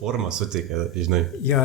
formą suteikia, žinai. Jo.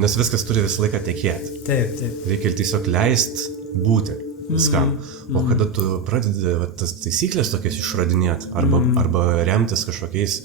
Nes viskas turi visą laiką tekėti. Taip. Reikia tiesiog leisti būti viskam. O kada tu pradedi tas taisyklės tokias išradinėti arba remtis kažkokiais,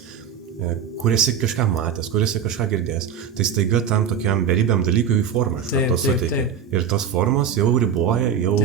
kur esi kažką matęs, kur esi kažką girdėjęs, tai staiga tam tokiam beribiam dalykui į formą iš karto suteikia. Ir tos formos jau riboja, jau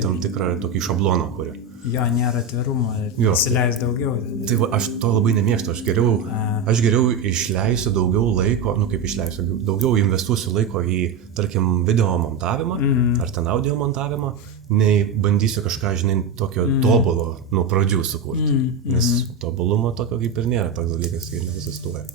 tam tikrą tokį šabloną kuria. Jo, nėra atvirumo, įsileis daugiau. Tai aš to labai nemėgstu, aš geriau išleisiu daugiau laiko, daugiau investuosiu laiko į, tarkim, video montavimą ar ten audio montavimą, nei bandysiu kažką, žinai, tokio tobulo nuo pradžių sukurti. Nes tobulumo tokio kaip ir nėra, toks dalykas, kai neegzistuoja.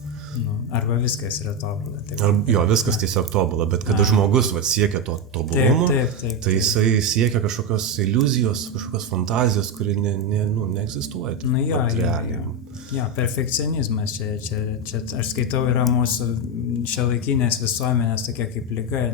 Arba viskas yra tobula. Jo, viskas tiesiog tobula, bet kada žmogus siekia to tobulumo, tai jisai siekia kažkokios iliuzijos, kažkokios fantazijos, kuri neegzistuoja. Jo, perfekcionizmas čia aš skaitau, yra mūsų šiuolaikinės visuomenės tokia kaip liga,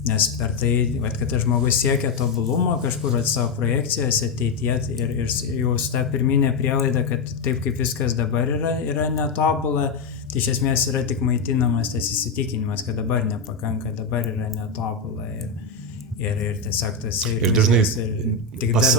nes per tai, kad žmogus siekia tobulumo kažkur savo projekcijas ateityje ir jau su ta pirminė prielaida, kad taip kaip viskas dabar yra netobula, tai iš esmės yra tik maitinamas tas įsitikinimas, kad dabar nepakanka, dabar yra netobula ir tiesiog tas ir dažnai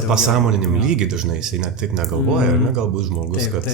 pasąmoniniam lygiai dažnai jisai net taip negalvoja, ar ne, galbūt žmogus, kad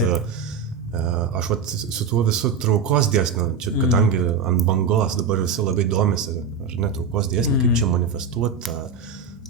aš su tuo visų traukos dėsniu, kadangi ant bangos dabar visi labai domisi, ar ne, traukos dėsniu, kaip čia manifestuoti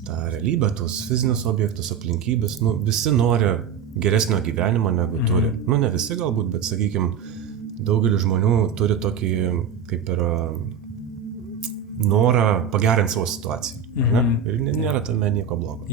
tą realybę, tuos fizinius objektus, aplinkybės, visi nori geresnio gyvenimo negu turi. Ne visi galbūt, bet sakykime, daugelis žmonių turi tokį kaip ir norą pagerinti savo situaciją. Ir nėra tame nieko blogo.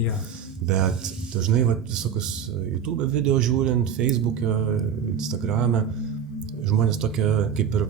Bet dažnai visokius YouTube video žiūrint, Facebook'e, Instagram'e, žmonės tokia kaip ir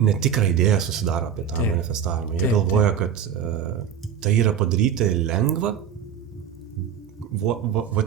netikrą idėją susidaro apie tą manifestavimą. Jie galvoja, kad tai yra padaryti lengva,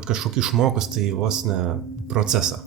kažkokį išmokus tai vos ne procesą.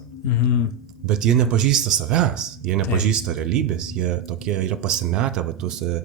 Bet jie nepažįsta savęs, jie nepažįsta realybės, jie tokie yra pasimetę tuose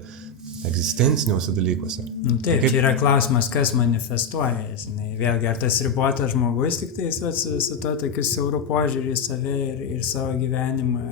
egzistenciniuose dalykuose. Taip, čia yra klausimas, kas manifestuoja. Vėlgi, ar tas ribotas žmogus tik tai su to tokiu siauru požiūrį į save ir savo gyvenimą,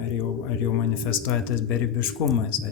ar jau manifestuoja tas beribiškumas,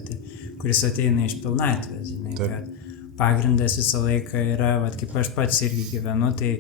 kuris ateina iš pilnatvės. Kad pagrindas visą laiką yra, kaip aš pats irgi gyvenu, tai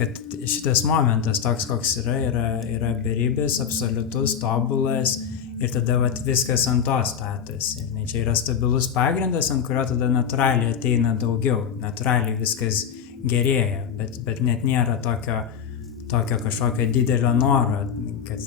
kad šitas momentas toks, koks yra beribis, absoliutus, tobulas, ir tada viskas ant to statosi. Čia yra stabilus pagrindas, ant kurio tada natūraliai ateina daugiau. Natūraliai viskas gerėja, bet net nėra tokio kažkokio didelio noro, kad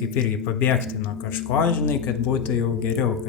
kaip irgi pabėgti nuo kažko, kad būtų jau geriau,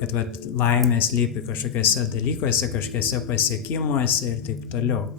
kad laimė slypi kažkokiuose dalykuose, kažkokiuose pasiekimuose ir taip toliau.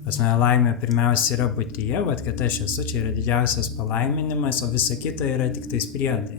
Pas mane laimė pirmiausia yra būtyje, kad aš esu, čia yra didžiausias palaiminimas, o visa kita yra tik tais priedai.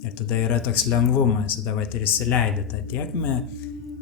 Ir tada yra toks lengvumas, tada ir įsileidi tą tiekmę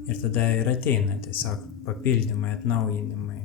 ir tada ir ateina tiesiog papildymai, atnaujinimai.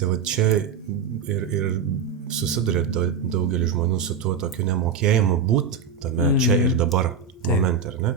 Tai čia ir susiduria daugelis žmonių su tuo tokiu nemokėjimu būt tame čia ir dabar momente, ar ne?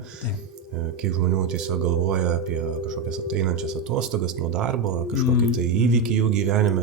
Kiek žmonių tiesiog galvoja apie kažkokias ateinančias atostogas nuo darbo, kažkokį tai įvykį jų gyvenime,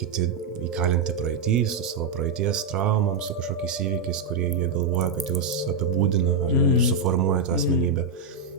kiti įkalinti praeitį, su savo praeities traumom, su kažkokiais įvykiais, kurie jie galvoja, kad juos apibūdina ir suformuoja tą asmenybę.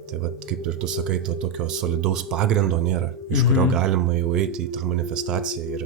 Tai kaip ir tu sakai, to tokio solidaus pagrindo nėra, iš kurio galima jau eiti į tą manifestaciją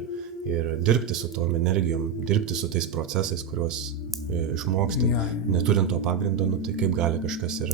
ir dirbti su tom energijom, dirbti su tais procesais, kuriuos išmoksti. Neturint to pagrindo, tai kaip gali kažkas ir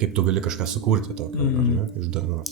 kaip tu gali kažką sukurti tokio, ar ne, iš darnos.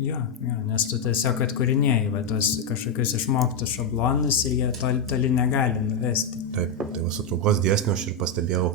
Jo, nes tu tiesiog atkūrinėjai tos kažkokius išmoktus šablonus ir jie toli negali nuvesti. Taip, tai su traukos dėsniu aš ir pastebėjau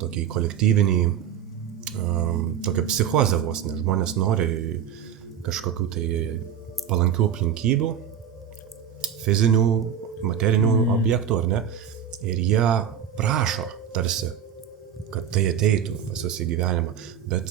tokį kolektyvinį, tokią psichozę vos, nes žmonės nori kažkokių tai palankių aplinkybių, fizinių, materinių objektų, ar ne, ir jie prašo tarsi, kad tai ateitų pas juos į gyvenimą, bet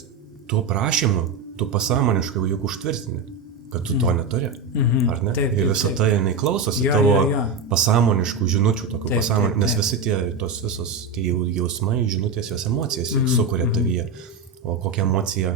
tuo prašymu tu pasąmoniškai juk užtvirtini, kad tu to neturi, ar ne? Ir visą tai jinai klausosi tavo pasąmoniškų žinučių, nes visi tos visos jausmai, žinutės, jos emocijas sukuria tavyje, o kokią emociją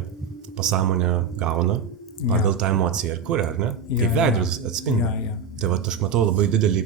pasąmonė gauna, pagal tą emociją ir kuria, ar ne? Kaip veidrodis atspindi. Tai aš matau labai didelį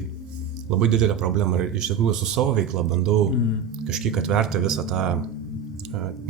labai didelė problema ir iš tikrųjų su savo veikla bandau kažkiek atverti visą tą,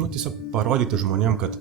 tiesiog parodyti žmonėm, kad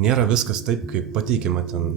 nėra viskas taip, kaip pateikiama ten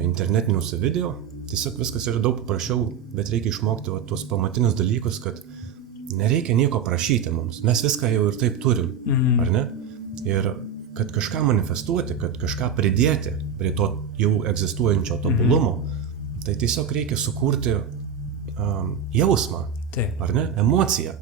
internetiniuose video, tiesiog viskas yra daug paprasčiau, bet reikia išmokti tuos pamatinius dalykus, kad nereikia nieko prašyti mums, mes viską jau ir taip turim, ar ne? Ir kad kažką manifestuoti, kad kažką pridėti prie to jau egzistuojančio tobulumo, tai tiesiog reikia sukurti jausmą, ar ne? Emociją.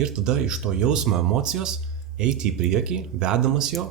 Ir tada iš to jausmo emocijos eiti į priekį, vedamas jo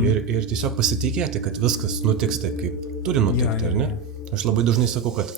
ir tiesiog pasitikėti, kad viskas nutiks taip, kaip turi nutikti, ar ne? Aš labai dažnai sakau, kad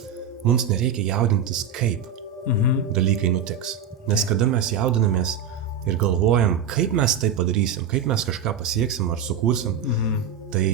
mums nereikia jaudintis, kaip dalykai nutiks. Nes kada mes jaudinamės ir galvojam, kaip mes tai padarysim, kaip mes kažką pasieksim ar sukursim, tai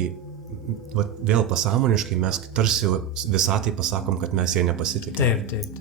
vėl pasąmoniškai mes tarsi visatai pasakom, kad mes jie nepasitikime. Taip.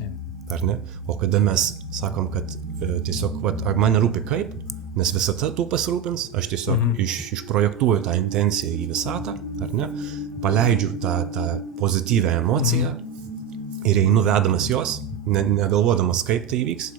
Ar ne? O kada mes sakom, kad tiesiog, man nerūpi kaip, nes visata tų pasirūpins, aš tiesiog išprojektuoju tą intenciją į visatą, ar ne? Paleidžiu tą pozityvę emociją ir einu vedamas jos, negalvodamas, kaip tai įvyks.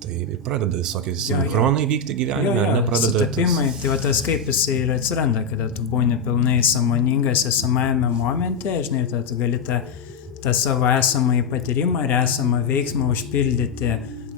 Tai pradeda visokie sinchronai vykti gyvenime, ar ne pradeda... Sutapimai, tai tas kaip jisai ir atsiranda, kada tu būni pilnai sąmoningas esamajame momente, žinai, tu gali tą savo esamą patyrimą ir esamą veiksmą užpildyti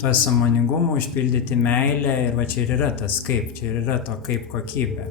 tuo sąmoningumu, užpildyti meilę ir va čia ir yra tas kaip, čia ir yra to kaip kokybė.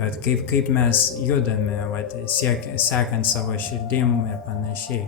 Tai kaip mes judame, sekant savo širdim ir panašiai.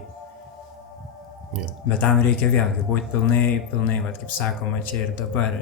Bet tam reikia vėlgi būti pilnai, kaip sakoma, čia ir dabar,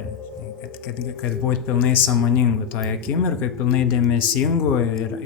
kad būti pilnai sąmoningu toje akimirkoje, pilnai dėmesingu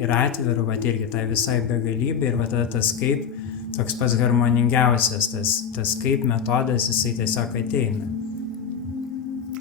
ir atviru, irgi tai visai begalybė ir tada tas kaip, toks pats harmoningiausias, tas kaip metodas, jisai tiesiog ateina.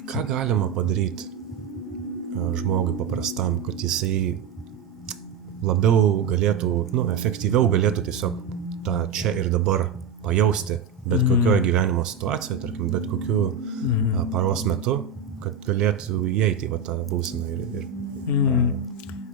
Ką galima padaryti žmogui paprastam, kad jisai labiau galėtų, efektyviau galėtų tiesiog tą čia ir dabar pajausti bet kokioje gyvenimo situacijoje, tarkim, bet kokiu paros metu, kad galėtų įeiti į tą būseną ir...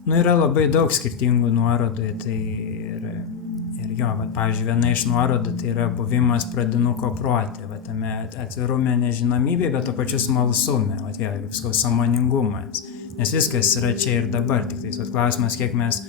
Yra labai daug skirtingų nuorodų, tai ir jo, pavyzdžiui, viena iš nuorodų tai yra buvimas pradinuko prote, tame atvirume nežinomybėje, bet to pačiu smalsume, vėlgi, visko sąmoningumas, nes viskas yra čia ir dabar, tik tai klausimas, kiek mes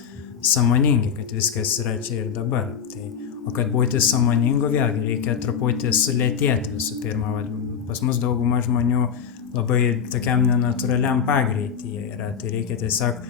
sąmoningi, kad viskas yra čia ir dabar. O kad būti sąmoningu, vėlgi reikia truputį sulėtėti visų pirma. Pas mus dauguma žmonių labai tokiam nenatūraliam pagreityje yra, tai reikia tiesiog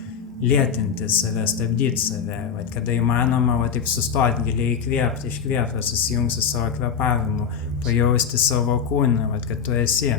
lėtinti save, stabdyti save. Kada įmanoma, taip sustoti, giliai įkvėpti, iškvėpti, susijungti su savo kvėpavimu, pajausti savo kūną, kad tu esi.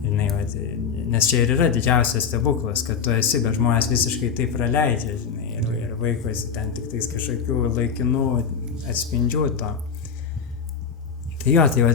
Nes čia ir yra didžiausias stebuklas, kad tu esi, bet žmonės visiškai tai praleidžia, ir vaikosi ten tik tais kažkokių laikinų atspindžių to. Tai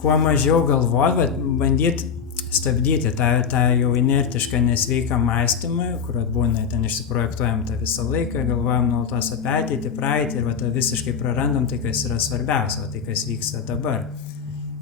kuo mažiau galvoti, bandyti stabdyti tą jau inertišką nesveiką mąstymą, kur būna, ten išsiprojektuojam tą visą laiką, galvojam nuolatos apie ateitį, praeitį ir visiškai prarandam tai, kas yra svarbiausia, tai, kas vyksta dabar.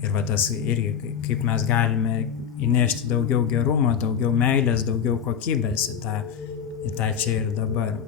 Ir tas irgi, kaip mes galime įnešti daugiau gerumo, daugiau meilės, daugiau kokybės į tą čia ir dabar.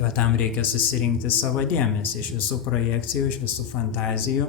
Tai tam reikia susirinkti savo dėmesį iš visų projekcijų, iš visų fantazijų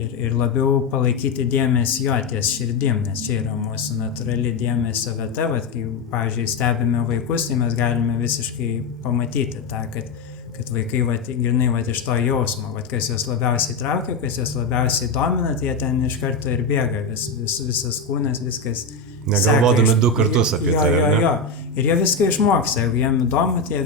ir labiau palaikyti dėmesį jo ties širdim, nes čia yra mūsų natūrali dėmesio vieta. Kai, pavyzdžiui, stebime vaikus, tai mes galime visiškai pamatyti tą, kad vaikai grinai iš to jausmo, kas juos labiausiai traukia, kas juos labiausiai domina, tai jie ten iš karto ir bėga, visas kūnas, viskas negalvodami du kartus apie tai. Jo. Ir jie viską išmoksta, jeigu jiem įdomu, tai jie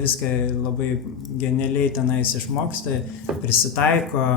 viską labai genialiai tenais išmoksta, prisitaiko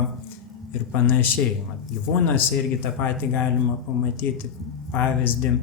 ir panašiai. Gyvūnuose irgi tą patį galima pamatyti pavyzdį.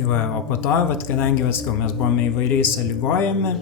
O po to, kadangi mes buvome įvairiai sąlygojami,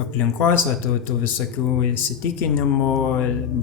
aplinkos, tų visokių įsitikinimų,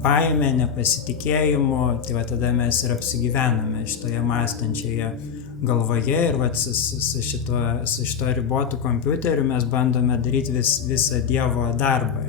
baimė, nepasitikėjimų, tai tada mes ir apsigyvename šitoje mąstančioje galvoje ir su šito ribotu kompiuteriu mes bandome daryti visą Dievo darbą,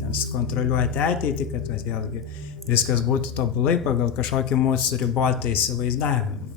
ten sukontroliuoti ateitį, kad vėlgi viskas būtų tobulai pagal kažkokį mūsų ribotą įsivaizdavimą.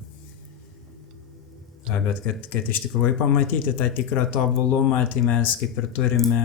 Bet kad iš tikrųjų pamatyti tą tikrą tobulumą, tai mes kaip ir turime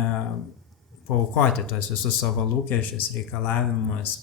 paaukoti tuos visus savo lūkesčius, reikalavimus,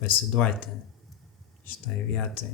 pasiduoti šitai vietai,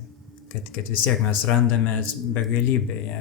kad vis tiek mes randame begalybėje.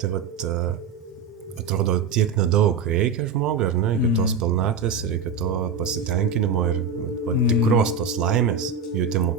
Tai vat atrodo tiek nedaug reikia žmogui, ar ne, iki tos pilnatvės ir iki to pasitenkinimo ir tikros tos laimės jutimo.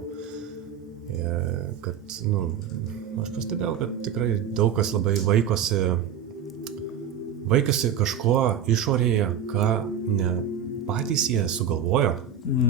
Kad, aš pastebėjau, kad tikrai daug kas labai vaikosi kažko išorėje, ką ne patys jie sugalvojo,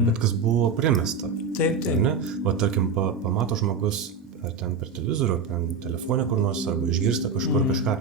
bet kas buvo primesta. Taip. Ne? Va, tarkim, pamato žmogus ar ten per televizorių, ar telefonę kur nors, arba išgirsta kažkur kažką.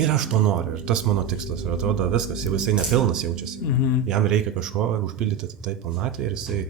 Ir aš to noriu, ir tas mano tikslas. Ir atrodo viskas, jau jisai nepilnas jaučiasi. Jam reikia kažko užpildyti tai pilnatvę ir jisai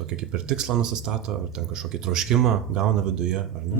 tokį kaip ir tikslą nusistato, ar ten kažkokį troškimą gauna viduje, ar ne.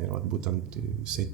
Ir vat, būtent jisai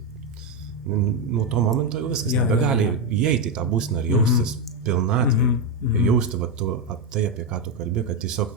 nuo to momento jau viskas nebegali įeiti į tą būseną ir jaustis pilnatvę. Ir jausti vat, tai, apie ką tu kalbi, kad tiesiog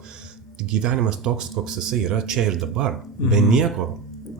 gyvenimas toks, koks jisai yra čia ir dabar, be nieko,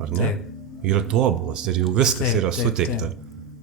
ar ne, yra tobulas ir jau viskas yra suteikta.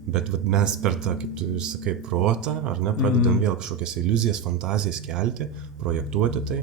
Bet vat, mes per tą, kaip tu ir sakai, protą, ar ne, pradedam vėl kažkokias iliuzijas, fantazijas kelti, projektuoti tai.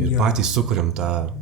Ir patys sukuriam tą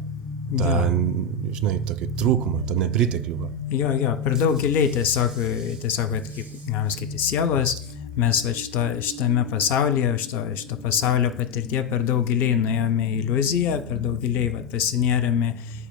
žinai, tokį trūkumą, tą nepriteklių. Jo, per daug giliai tiesiog kaip galima sakyti, sielos, mes šitame pasaulyje, šito pasaulio patirtie per daug giliai nuėjome į iliuziją, per daug giliai pasinėrėme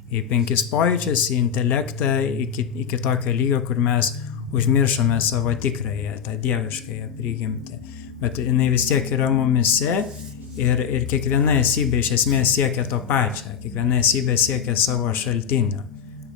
į 5 pojūčius, į intelektą, iki tokio lygio, kur mes užmiršome savo tikrąją, tą dieviškąją prigimtį. Bet jinai vis tiek yra mumise. Ir kiekviena esybė iš esmės siekia to pačio, kiekviena esybė siekia savo šaltinio,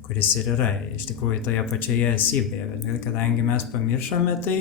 kuris ir yra iš tikrųjų toje pačioje esybėje, bet kadangi mes pamiršome tai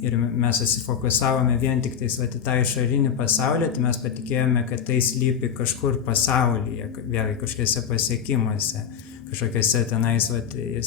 ir mes susifokusavome vien tik tais į tą išorinį pasaulį, tai mes patikėjome, kad tai slypi kažkur pasaulyje, vėlgi kažkokiuose pasiekimuose, kažkokiuose tenais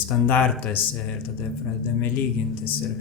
standartuose ir tada pradedame lygintis ir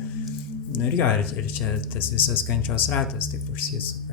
čia tas visas kančios ratas taip užsisuka.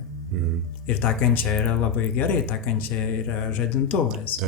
Ir ta kančia yra labai gerai, ta kančia yra žadintuvas,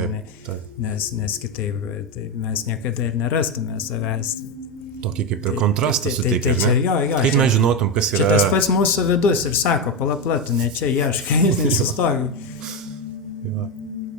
nes kitaip mes niekada ir nerastume savęs. Tokį kaip ir kontrastą suteikia, kaip mes žinotum, kas yra... Čia tas pats mūsų vidus ir sako, pala, tu ne čia ieškai, nesustogi.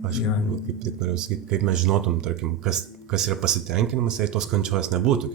Aš kaip tik norėjau sakyti, kaip mes žinotum, tarkim, kas yra pasitenkinimas, jei tos kančios nebūtų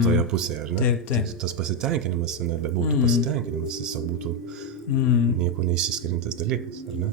toje pusėje, ar ne? Taip. Tas pasitenkinimas nebebūtų pasitenkinimas, tiesiog būtų nieko neišsiskiriantis dalykas, ar ne?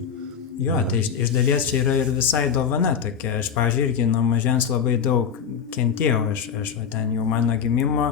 Jo, tai iš dalies čia yra ir visai dovana tokia. Aš, pavyzdžiui, irgi nuo mažens labai daug kentėjau. Aš ten jau mano gimimo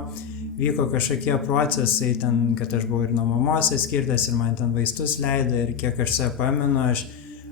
vyko kažkokie procesai, ten, kad aš buvau ir nuo mamos atskirtas ir man ten vaistus leido ir kiek aš save pamenu,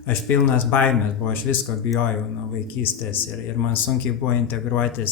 aš pilnas baimės buvau, aš visko bijojau nuo vaikystės ir man sunkiai buvo integruotis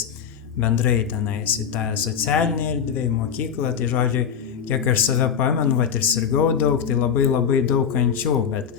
bendrai tenais į tą socialinę erdvę, į mokyklą, tai žodžiu, kiek aš save pamenu, ir sirgau daug, tai labai labai daug kančių, bet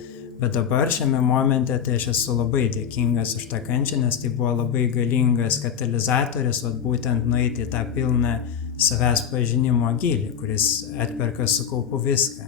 dabar šiame momente tai aš esu labai dėkingas už tą kančią, nes tai buvo labai galingas katalizatorius, būtent nueiti į tą pilną savęs pažinimo gylį, kuris atperka su kaupu viską.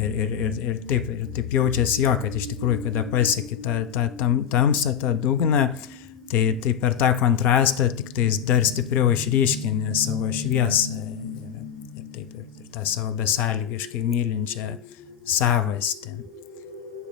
Ir taip jaučiasi jo, kad iš tikrųjų, kada pasieki tą tamsą, tą dugną, tai per tą kontrastą tik tais dar stipriau išryškini savo šviesą ir tą savo besąlygiškai mylinčią savastį.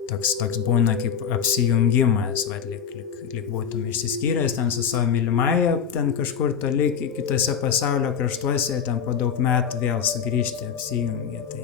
Toks būna kaip apsijungimas, lyg būtum išsiskyręs ten su savo mylimąja, ten kažkur toli kitose pasaulio kraštuose, ten po daug metų vėl sugrįžti, apsijungi, tai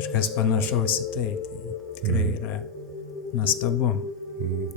kažkas panašaus į tai tikrai yra nuostabu.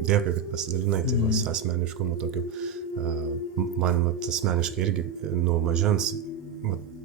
Dėkui, kad pasidalinai, tai asmeniškumo tokiu, man asmeniškai irgi nuo mažens,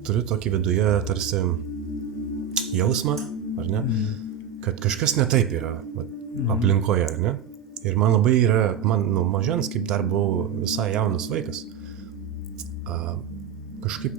turiu tokį viduje tarsi jausmą, ar ne? Kad kažkas ne taip yra aplinkoje, ar ne? Ir man labai yra, man nuo mažens, kaip dar buvau visai jaunas vaikas, kažkaip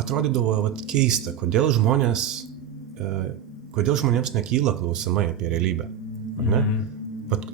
atrodydavo keista, kodėl žmonėms nekyla klausimai apie realybę, ar ne?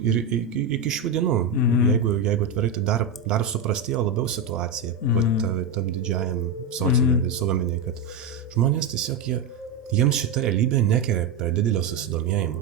Ir iki šių dienų, jeigu atvirai, tai dar suprastėjo labiau situacija, tam didžiajam sociume visuomenėje, kad žmonės tiesiog jiems šita realybė nekelia per didelio susidomėjimo.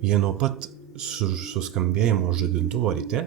Jie nuo pat suskambėjimo žadintuvo ryte,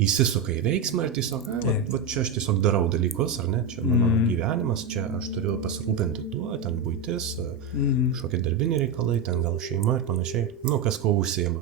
įsisuka į veiksmą ir tiesiog, va čia aš tiesiog darau dalykus, ar ne, čia mano gyvenimas, čia aš turiu pasirūpinti tuo, ten buitis, kažkokie darbiniai reikalai, ten gal šeima ir panašiai, kas ko užsiima.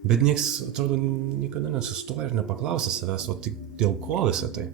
Bet nieks, atrodo, niekada nesustoja ir nepaklausia savęs, o tik dėl ko visą tai?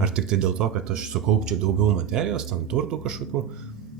Ar tik tai dėl to, kad aš sukaupčiau daugiau materijos, ten turtų kažkokių,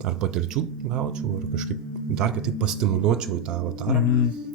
ar patirčių gaučiau, ar kažkaip dar kitaip pastimuliuočiau į tą avatarą?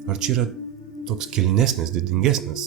Ar čia yra toks kilnesnis, didingesnis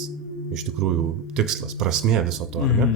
iš tikrųjų tikslas, prasmė viso to, ar ne?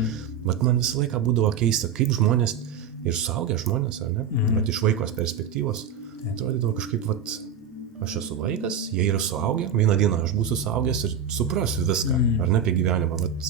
Bet man visą laiką būdavo keista, kaip žmonės, ir suaugę žmonės, ar ne? Bet iš vaikos perspektyvos, atrodydavo kažkaip, aš esu vaikas, jie yra suaugę, vieną dieną aš būsiu suaugęs ir suprasiu viską, ar ne, apie gyvenimą, bet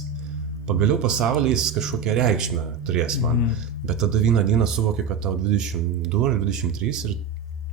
pagaliau pasaulis kažkokią reikšmę turės man, bet tada vieną dieną suvokiu, kad tau 22 ar 23 ir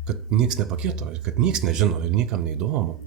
kad nieks nepakito, ir kad nieks nežino ir niekam neįdomu,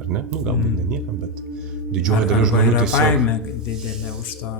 ar ne? Galbūt ne niekam, bet didžioji dalis žmonių tiesiog... Arba yra baimė didelė už to.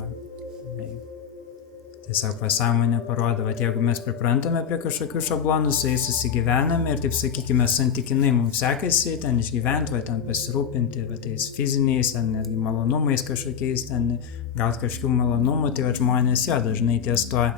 Tiesiog pasąmonė parodo, jeigu mes priprantame prie kažkokių šablonų, su jais susigyvename ir taip sakykime, santykinai mums sekasi ten išgyventi, ten pasirūpinti, tais fiziniais, ten netgi malonumais kažkokiais, ten gauti kažkokių malonumų, tai žmonės dažnai ties to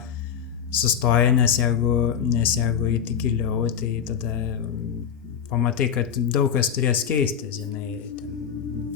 sustoja, nes jeigu eiti giliau, tai tada pamatai, kad daug kas turės keistis,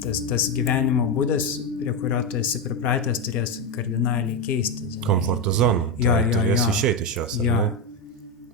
tas gyvenimo būdas, prie kurio tu esi pripratęs, turės kardinaliai keistis. Komforto zonų. Turės išeiti iš jos,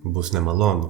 bus nemalonu.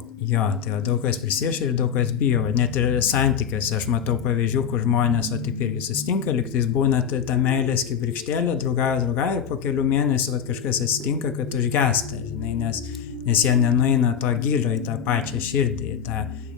Tai daug kas prisiešia ir daug kas bijo. Net ir santykiuose aš matau pavyzdžių, kur žmonės taip irgi susitinka, lygtais būna ta meilės kaip rykštėlė, draugauja ir po kelių mėnesių kažkas atsitinka, kad užgesta, nes jie nenueina to gilio į tą pačią širdį,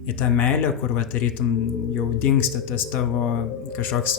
į tą meilę, kur tarytum jau dingsta tas tavo kažkoks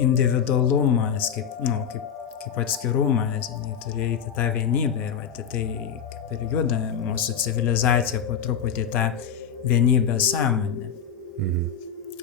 individualumas, kaip atskirumas, turi eiti tą vienybę ir tai kaip ir juda mūsų civilizacija po truputį tą vienybės sąmonę.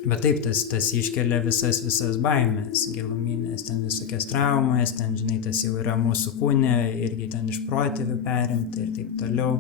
Bet taip, tas iškelia visas baimės giluminės, ten visokias traumas, ten, tas jau yra mūsų kūne, irgi ten iš protėvių perimta ir taip toliau.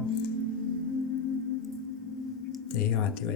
Tai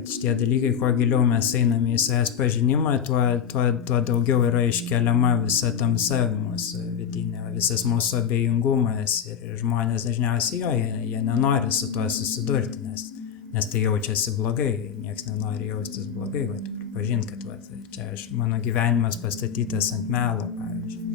šitie dalykai, kuo giliau mes einame į savęs pažinimą, tuo daugiau yra iškeliama visa tamsa mūsų vidinė, visas mūsų abejingumas ir žmonės dažniausiai jie nenori su tuo susidurti, nes tai jaučiasi blogai, nieks nenori jaustis blogai, pripažinti, kad čia mano gyvenimas pastatytas ant melo, pavyzdžiui.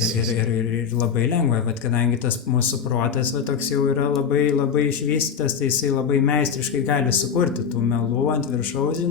Ir labai lengva, kadangi tas mūsų protas toks jau yra labai išvystytas, tai jisai labai meistriškai gali sukurti tų melų ant viršaus,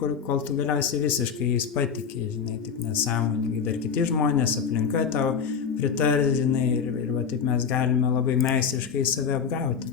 kol tu galiausiai visiškai jais patiki, taip nesąmoningai. Dar kiti žmonės, aplinka tau pritar, ir taip mes galime labai meistriškai save apgauti.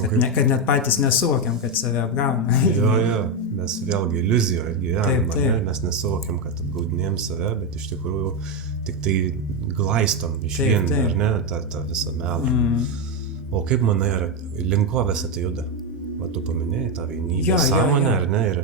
Kad net patys nesuvokiam, kad save apgauna. Mes vėlgi iliuzijoje gyvename, mes nesuvokiam, kad apgaudinėjom save, bet iš tikrųjų tik tai glaistom iš vien, ar ne, tą visą melą. O kaip manai, ar link ko visą tai juda? Tu paminėjai tą vienybės sąmonę, ar ne, ir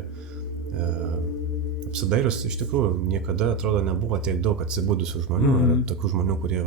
apsidairus iš tikrųjų niekada, atrodo, nebuvo tiek daug atsibudusių žmonių, ir tokių žmonių, kurie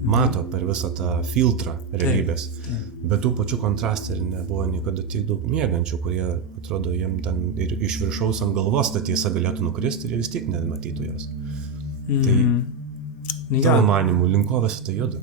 mato per visą tą filtrą realybės. Bet tų pačių kontrastų ir nebuvo niekada tiek daug miegančių, kurie, atrodo, jiem ten ir iš viršaus ant galvos ta tiesa galėtų nukristi ir vis tiek nematytų jos. Tai tavo manimu, link ko visą tai juda?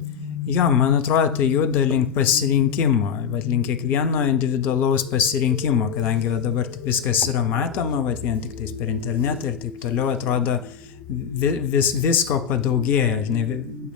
Man atrodo, tai juda link pasirinkimo, link kiekvieno individualaus pasirinkimo, kadangi dabar taip viskas yra matoma, vien tik tais per internetą ir taip toliau, atrodo, visko padaugėja,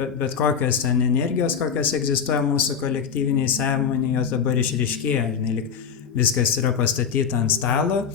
bet kokios ten energijos, kokios egzistuoja mūsų kolektyviniai sąmonė, jos dabar išryškėja, viskas yra pastatyta ant stalo,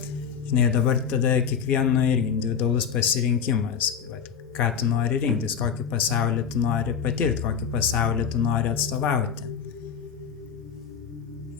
dabar tada kiekvieno irgi individualus pasirinkimas, ką tu nori rinktis, kokį pasaulį tu nori patirti, kokį pasaulį tu nori atstovauti.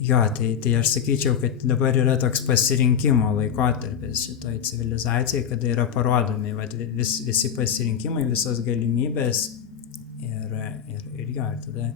Tai aš sakyčiau, kad dabar yra toks pasirinkimo laikotarpis šitoj civilizacijai, kada yra parodomi visi pasirinkimai, visos galimybės ir tada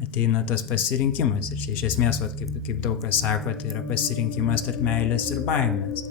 ateina tas pasirinkimas. Ir čia iš esmės, kaip daug kas sako, tai yra pasirinkimas tarp meilės ir baimės.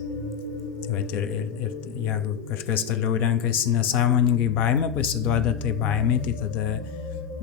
Ir jeigu kažkas toliau renkasi nesąmoningai baimę, pasiduoda tai baimei, tai tada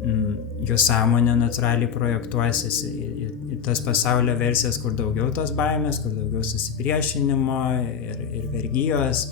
jų sąmonė natūraliai projektuosis į tas pasaulio versijas, kur daugiau tos baimės, kur daugiau susipriešinimo ir vergijos,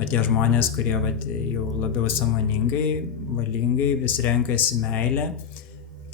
O tie žmonės, kurie vat, jau labiau sąmoningai, valingai vis renkasi meilę,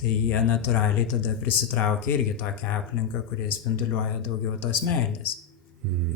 tai jie natūraliai tada prisitraukia irgi tokią aplinką, kurie spinduliuoja daugiau tos meilės.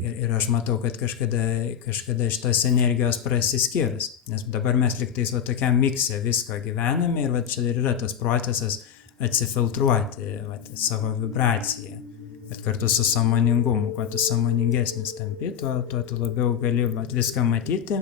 Ir aš matau, kad kažkada šitos energijos prasiskirs. Nes dabar mes liktais tokiam mikse visko gyvename ir čia yra tas procesas atsifiltruoti savo vibraciją. Bet kartu su sąmoningumu, kuo tu sąmoningesnis tampi, tuo tu labiau gali viską matyti,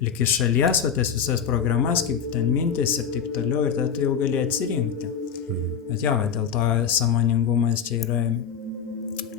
lik iš šalies, tas visas programas, kaip ten mintis ir taip toliau, ir tada tu jau gali atsirinkti. Bet jo, dėl to sąmoningumas čia yra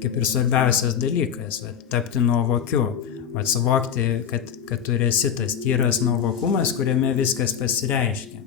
kaip ir svarbiausias dalykas, tapti nuovokiu, suvokti, kad tu esi tas tyras nuovokumas, kuriame viskas pasireiškia.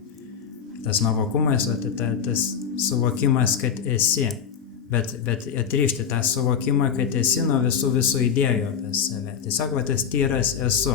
Tas nuovokumas, tas suvokimas, kad esi. Bet atrišti tą suvokimą, kad esi nuo visų idėjų apie save. Tiesiog tas tyras esu.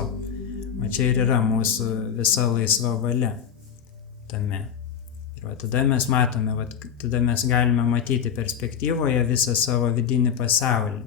O čia ir yra mūsų visa laisva valia tame. Ir tada mes matome, tada mes galime matyti perspektyvoje visą savo vidinį pasaulį.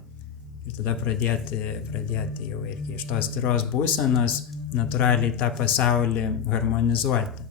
Ir tada pradėti jau irgi iš tos tyros būsenos natūraliai tą pasaulį harmonizuoti.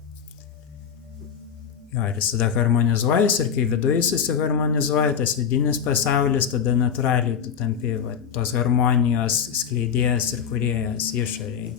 Jo, ir jis tada harmonizuojasi ir kai viduje susiharmonizuoja tas vidinis pasaulis, tada natūraliai tu tampi tos harmonijos skleidėjas ir kūrėjas išorėje.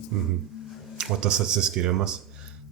O tas atsiskirimas,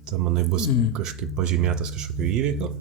tai manai bus kažkaip pažymėtas kažkokiu įvykiu?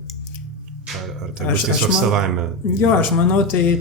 Ar tai bus tiesiog savaime? Jo, aš manau, tai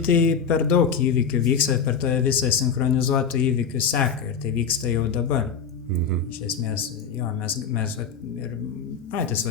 per daug įvykių vyksta, per tą visą sinchronizuotų įvykių seką ir tai vyksta jau dabar. Iš esmės, jo, mes ir patys,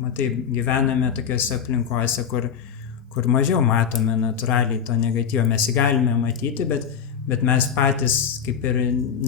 matai, gyvename tokiose aplinkose, kur mažiau matome natūraliai to negatyvo. Mes jį galime matyti, bet mes patys kaip ir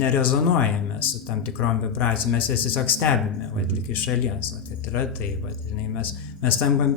nerezonuojame su tam tikrom vibracijom, mes jas tiesiog stebime, lik iš šalies, kad yra tai,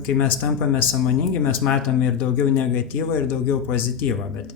kai mes tampame sąmoningi, mes matome ir daugiau negatyvo ir daugiau pozityvo, bet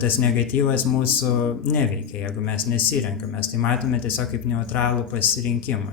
tas negatyvas mūsų neveikia, jeigu mes nesirenkame, mes tai matome tiesiog kaip neutralų pasirinkimą,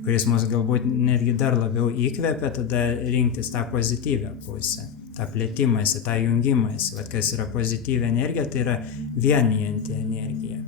kuris mus galbūt netgi dar labiau įkvepia tada rinktis tą pozityvę pusę, tą plėtimąsi, tą jungimąsi. Kas yra pozityvi energija, tai yra vienijanti energija,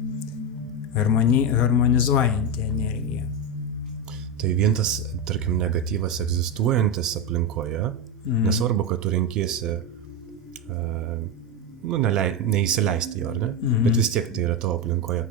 harmonizuojanti energija. Tai vien tas, tarkim, negatyvas egzistuojantis aplinkoje, nesvarbu, kad tu renkiesi neįsileisti jo, ar ne? Bet vis tiek tai yra tavo aplinkoje.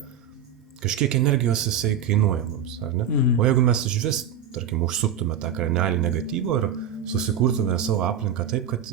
Kažkiek energijos jisai kainuoja mums, ar ne? O jeigu mes iš vis, tarkim, užsuktume tą kranelį negatyvo ir susikurtume savo aplinką taip, kad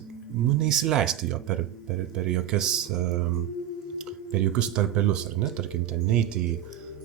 neįsileisti jo per jokius tarpelius, ar ne? Tarkim, ten neiti į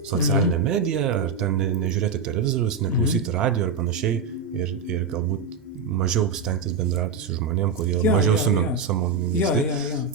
socialinę mediją, ar ten nežiūrėti televizorius, neklausyti radio ir panašiai, ir galbūt mažiau stengtis bendrauti su žmonėm, kurie mažiau sąmoningesni.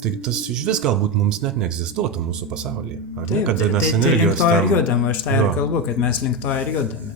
Tai tas iš vis galbūt mums net neegzistuotų mūsų pasaulyje. Taip, tai link to ir judame, aš tai ir kalbu, kad mes link to ir judame.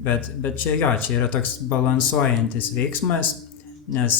Bet čia yra toks balansuojantis veiksmas, nes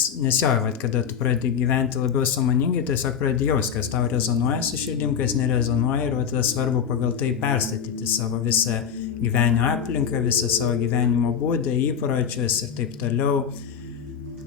kada tu pradedi gyventi labiau sąmoningai, tiesiog pradedi jaust, kas tau rezonuoja su širdim, kas nerezonuoja, ir tada svarbu pagal tai perstatyti savo visą gyvenimo aplinką, visą savo gyvenimo būdą, įpročius ir taip toliau.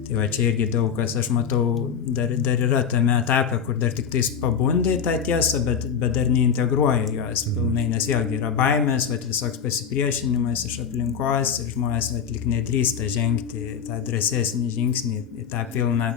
Tai čia irgi daug kas, aš matau, dar yra tame etape, kur dar tik tais pabundai tą tiesą, bet dar neintegruoja jos pilnai, nes vėlgi yra baimės, visoks pasipriešinimas iš aplinkos ir žmonės lyg nedrįsta žengti tą drąsesnį žingsnį į tą pilną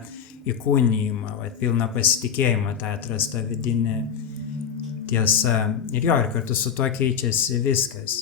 įkūnijimą, pilną pasitikėjimą, tą atrastą vidinę tiesą. Ir kartu su tuo keičiasi viskas.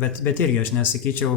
Bet irgi aš nesakyčiau,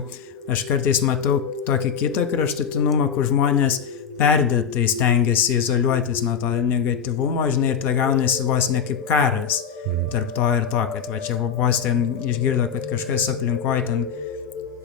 aš kartais matau tokį kitą kraštutinumą, kur žmonės perdėtai stengiasi izoliuotis nuo to negatyvumo, ir tai gaunasi vos ne kaip karas tarp to ir to, kad čia vos ten išgirdo, kad kažkas aplinkoje ten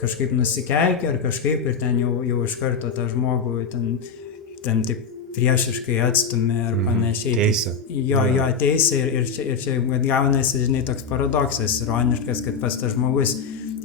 kažkaip nusikeikia ar kažkaip ir ten jau iš karto tą žmogų ten taip priešiškai atstumė ar panašiai. Teisė. Jo, teisė ir čia gaunasi, toks paradoksas, ironiškas, kad pats tas žmogus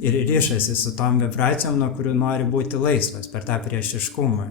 ir ryšasi su tom vibracijom, nuo kurių nori būti laisvas per tą priešiškumą.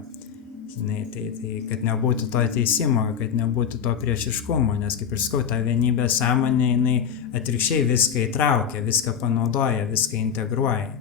Tai kad nebūtų to teisimo, kad nebūtų to priešiškumo, nes kaip ir sakau, ta vienybė sąmonė, jinai atvirkščiai viską įtraukia, viską panaudoja, viską integruoja.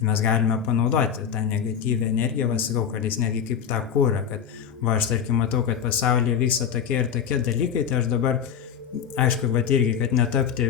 Tai mes galime panaudoti tą negatyvę energiją, sakau, kartais netgi kaip tą kurą, kad aš tarkim matau, kad pasaulyje vyksta tokie ir tokie dalykai, tai aš dabar, aišku, irgi, kad netapti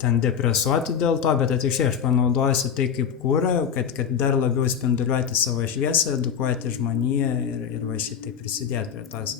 ten depresuotų dėl to, bet atvirkščiai aš panaudosiu tai kaip kūrą, kad dar labiau spinduliuoti savo šviesą, edukuoti žmoniją ir va šitai prisidėti prie tos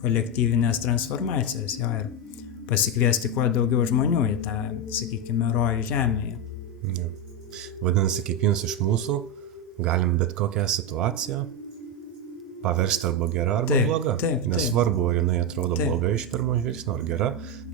kolektyvinės transformacijos, jo, ir pasikviesti kuo daugiau žmonių į tą, sakykime, rojų žemėje. Ja. Vadinasi, kiekvienas iš mūsų galim bet kokią situaciją paversti arba gera, arba bloga. Nesvarbu, ar jinai atrodo bloga iš pirmo žvilgsnio, ar gera,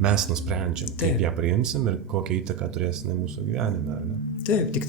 mes nusprendžiam, kaip ją priimsim ir kokią įtaką turės mūsų gyvenime, ar ne? Taip, tik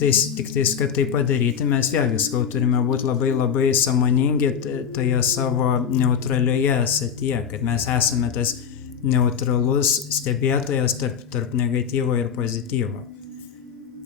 tais, kad tai padaryti, mes vėlgi, turime būti labai labai sąmoningi toje savo neutralioje esatyje, kad mes esame tas neutralus stebėtojas tarp negatyvo ir pozityvo.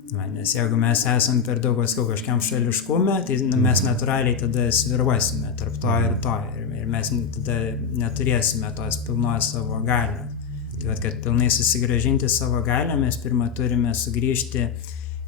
Nes jeigu mes esam per daug kažkiam šališkume, tai mes natūraliai tada sviruosime tarp to ir to ir mes tada neturėsime tos pilnos savo galios. Tai kad pilnai susigrąžinti savo galią, mes pirmą turime sugrįžti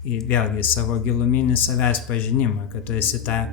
vėlgi savo giluminį savęs pažinimą, kad tu esi ta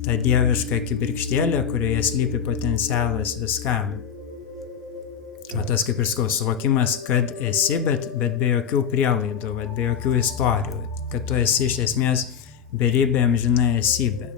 dieviška kibirkštėlė, kurioje slypi potencialas viskam. O tas, kaip ir sakau, suvokimas, kad esi, bet be jokių prielaidų, be jokių istorijų, kad tu esi iš esmės beribė amžina esybė.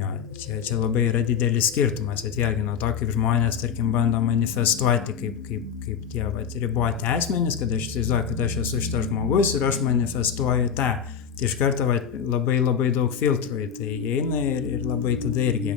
Jo, čia labai yra didelis skirtumas, bet vėlgi nuo to, kaip žmonės, tarkim, bando manifestuoti kaip tie riboti asmenys, kad aš įsivaizduoju, kad aš esu šitas žmogus ir aš manifestuoju tą. Tai iš karto labai labai daug filtrų į tai įeina ir labai tada irgi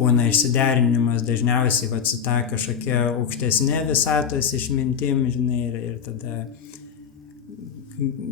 būna išsiderinimas dažniausiai su ta kažkokia aukštesnė visatos išmintim, žinai, ir tada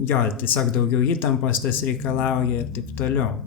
jo, tiesiog daugiau įtampos tas reikalauja ir taip toliau.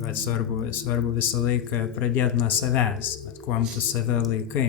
Tai svarbu visą laiką pradėti nuo savęs, kuom tu save laikai.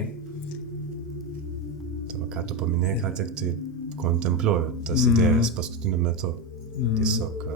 Tai ką tu paminėjai, ką tik tai kontempliuoju tas idėjas paskutiniu metu. Tiesiog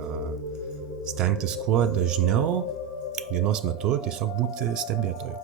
stengtis kuo dažniau dienos metu tiesiog būti stebėtoju.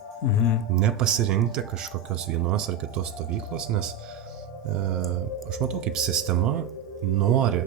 Nepasirinkti kažkokios vienos ar kitos stovyklos, nes aš matau, kaip sistema nori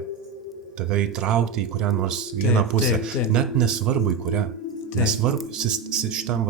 tave įtraukti į kurią nors vieną pusę. Net nesvarbu į kurią. Nesvarbu šitam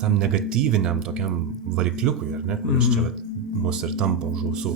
tam negatyviniam tokiam varikliukui, ar ne, kuris čia mus ir tampa už ausų.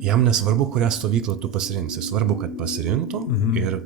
Jam nesvarbu, kurią stovyklą tu pasirinksi. Svarbu, kad pasirinktum ir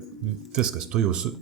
viskas,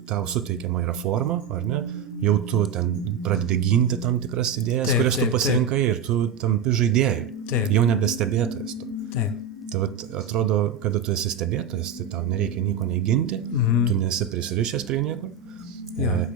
tau suteikiama yra forma, ar ne? Jau tu ten pradedi ginti tam tikras idėjas, kurias tu pasirinkai ir tu tampi žaidėjai. Jau nebestebėtojas tu. Tai atrodo, kada tu esi stebėtojas, tai tau nereikia nieko nei ginti, tu nesi prisirišęs prie niekur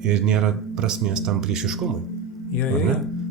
ir nėra prasmės tam priešiškumui.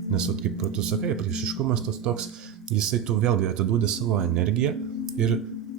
Nes kaip tu sakai, priešiškumas tas toks, jisai tu vėlgi atiduodi savo energiją ir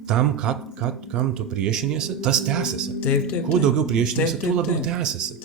tam, kam tu priešiniesi, tas tęsiasi. Kuo daugiau priešiniesi, tuo labiau tęsiasi.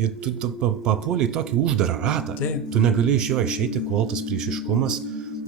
Ir tu papuoli į tokį uždarą ratą. Tu negali iš jo išeiti, kol tas priešiškumas,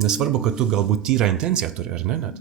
nesvarbu, kad tu galbūt tyrą intenciją turi, ar ne net.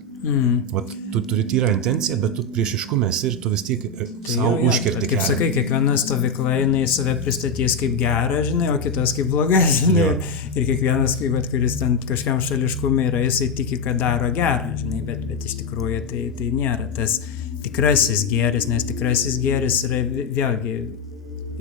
Tu turi tyrą intenciją, bet tu priešiškume esi ir tu vis tiek savo užkirti kelią. Kaip sakai, kiekviena stovykla, jinai save pristatys kaip gerą, žinai, o kitas kaip blogą, žinai. Ir kiekvienas, kuris ten kažkam šališkume yra, jisai tiki, kad daro gerą, žinai, bet iš tikrųjų tai nėra tas tikrasis gėris, nes tikrasis gėris yra vėlgi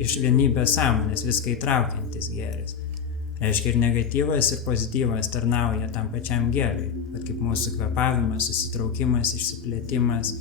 iš vienybės sąmonės, viską įtraukiantis gėris. Reiškia ir negatyvas, ir pozityvas tarnauja tam pačiam gėriui. Bet kaip mūsų kvėpavimas, susitraukimas, išsiplėtimas,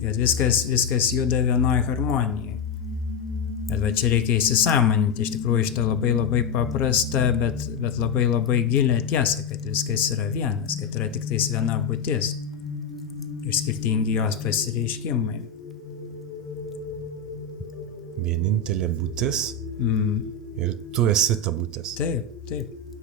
tai viskas juda vienoj harmonijai. Bet čia reikia įsisąmoninti, iš tikrųjų šitą labai labai paprastą, bet labai labai gilią tiesą, kad viskas yra vienas, kad yra tik tais viena būtis ir skirtingi jos pasireiškimai. Vienintelė būtis ir tu esi ta būtis. Taip.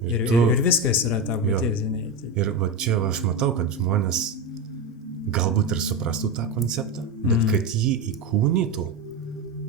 Ir viskas yra ta būtis, žinai. Ir čia aš matau, kad žmonės galbūt ir suprastų tą konceptą, bet kad jį įkūnytų,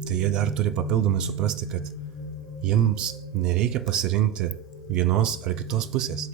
tai jie dar turi papildomai suprasti, kad jiems nereikia pasirinkti vienos ar kitos pusės.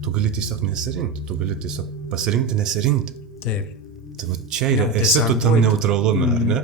Tu gali tiesiog nesirinkti, tu gali tiesiog pasirinkti nesirinkti. Taip. Tai čia esi tu tam neutralume, ar ne?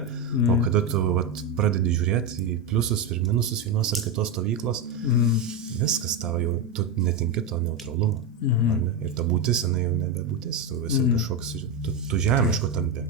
O kada tu pradedi žiūrėti į pliusus ir minusus vienos ar kitos stovyklos, viskas tavo jau, tu netinki to neutralumo. Ar ne? Ir ta būtis, jinai jau nebebūtis, tu esi kažkoks, tu žemiško tampi.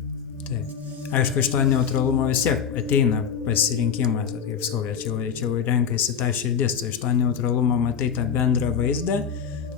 Taip. Aišku, iš to neutralumo vis tiek ateina pasirinkimas, kaip sakau, čia renkasi tą širdis, tu iš to neutralumo matai tą bendrą vaizdą,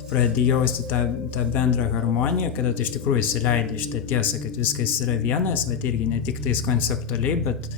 pradedi jausti tą bendrą harmoniją, kada tu iš tikrųjų įsileidi šitą tiesą, kad viskas yra vienas, bet irgi ne tik tais konceptualiai, bet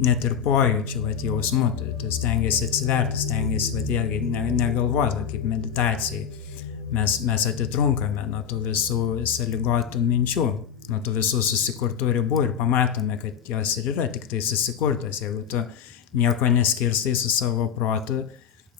net ir pojūčių, jausmų, tu stengiasi atsiverti, stengiasi, vėlgi, negalvoti, kaip meditacijai. Mes atitrunkame nuo tų visų sąlygotų minčių, nuo tų visų susikurtų ribų ir pamatome, kad jos ir yra tik tai susikurtos. Jeigu tu nieko neskirstai su savo protu,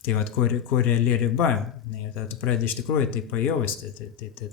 tai kur reali riba. Ir tada tu pradedi iš tikrųjų tai pajausti. Tai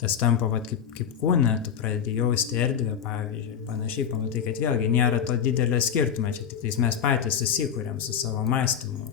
tas tampa kaip kūną, tu pradedi jausti erdvę, pavyzdžiui, ir panašiai, pamatai, kad vėlgi nėra to didelio skirtumo, čia tik tais mes patys susikuriam su savo mąstymu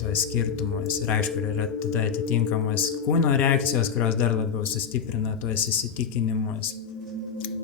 tuos skirtumus. Ir aišku, yra tada atitinkamos kūno reakcijos, kurios dar labiau sustiprina tuos įsitikinimus.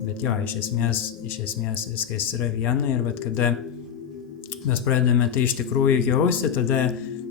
Bet jo, iš esmės viskas yra viena ir kada mes pradedame tai iš tikrųjų jausti,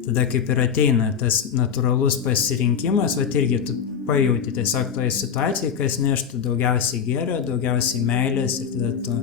tada kaip ir ateina tas natūralus pasirinkimas, irgi tu pajauti tiesiog toje situacijoje, kas neštų daugiausiai gėrio, daugiausiai meilės ir tada tu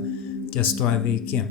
ties tuo veiki.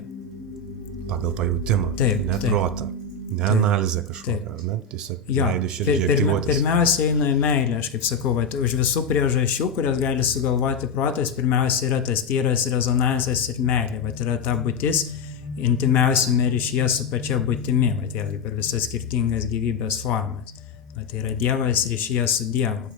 Pagal pajautimą, ne protą, ne analizę kažkokią, ar ne? Tiesiog leidi širdžiai aktyvuotis. Pirmiausia eina į meilę, aš kaip sakau, už visų priežasčių, kurias gali sugalvoti protas, pirmiausia yra tas tyras rezonansas ir meilė, yra ta būtis intimiausiame ryšyje su pačia būtimi, vėlgi per visas skirtingas gyvybės formas. Tai yra Dievas ryšyje su Dievu.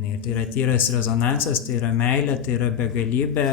Tai yra tyras rezonansas, tai yra meilė, tai yra begalybė,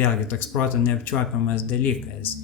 vėlgi toks proto neapčiuopiamas dalykas.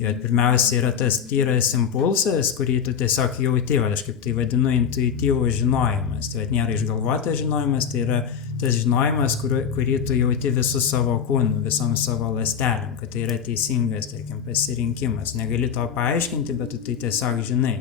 Tai pirmiausia yra tas tyras impulsas, kurį tu tiesiog jauti, aš kaip tai vadinu intuityvų žinojimas. Tai nėra išgalvotas žinojimas, tai yra tas žinojimas, kurį tu jauti visų savo kūnų, visom savo ląstelėm, kad tai yra teisingas, tarkim, pasirinkimas. Negali to paaiškinti, bet tu tai tiesiog žinai.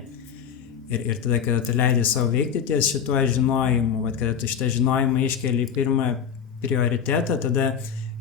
Ir tada, kada tu leidi savo veikti ties šituo žinojimu, kada tu šitą žinojimą iškeli pirmą prioritetą, tada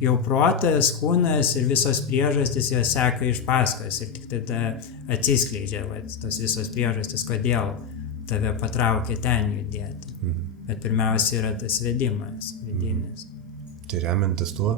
jau protas, kūnas ir visos priežastys jos seka iš paskos ir tik tada atsiskleidžia tos visos priežastys, kodėl tave patraukia ten judėti. Bet pirmiausia yra tas vedimas, vidinis. Tai remiantis tuo,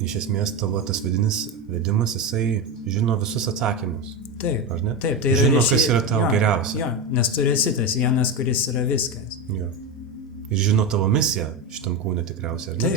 iš esmės tavo tas vidinis vedimas, jisai žino visus atsakymus. Taip, ar ne? Taip, tai yra žino, kas yra tau geriausia. Jo, nes tu esi tas vienas, kuris yra viskas. Jo. Ir žino tavo misiją šitam kūne tikriausiai, ar ne?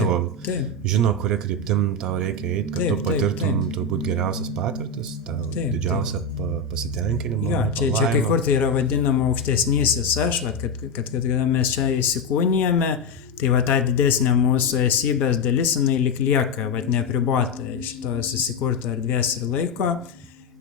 Taip. Žino, kuria kryptim tau reikia eiti, kad tu patirtum turbūt geriausias patirtis, tau didžiausią pasitenkinimą. Jo, čia kai kur tai yra vadinama aukštesnysis aš, kad kada mes čia įsikūnijame, tai ta didesnė mūsų esybės dalis, jinai lik lieka, neapribota šito susikurto erdvės ir laiko,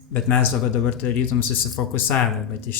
bet mes dabar tarytum susifokusavę į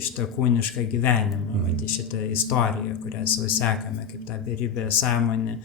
šitą kūnišką gyvenimą, į šitą istoriją, kurią savo sekame, kaip tą beribę sąmonę.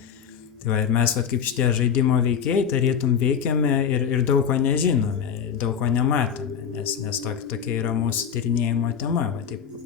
Tai ir mes kaip šitie žaidimo veikėjai tarytum veikiame ir daug ko nežinome, daug ko nematome, nes tokia yra mūsų tyrinėjimo tema,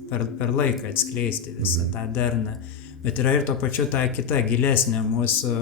per laiką atskleisti visą tą darną. Bet yra ir to pačiu ta kita gilesnė mūsų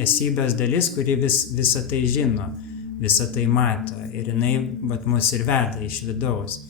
esybės dalis, kuri visą tai žino, visą tai mato ir jinai mus ir veda iš vidaus.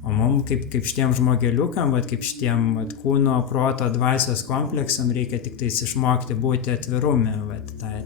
O mums kaip šitiem žmogeliukam, kaip šitiem kūno, proto, dvasios kompleksam reikia tik tais išmokti būti atvirume,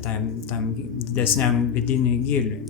tam didesniam vidiniui giliui,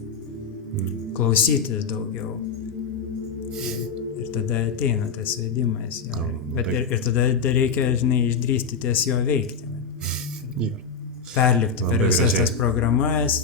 klausytis daugiau. Ir tada ateina tas vedimas. Ir tada reikia, išdrįsti ties jo veikti. Perlipti per visas tas programas,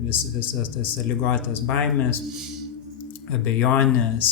visas tas sąlygotas baimės, abejonės.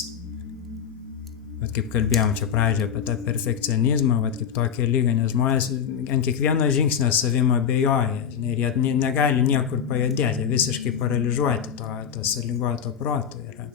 Kaip kalbėjom čia pradžioje apie tą perfekcionizmą, kaip tokią lygą, nes žmonės ant kiekvieno žingsnio savim abejoja ir jie negali niekur pajudėti, visiškai paralyžuoti to sąlygoto proto yra.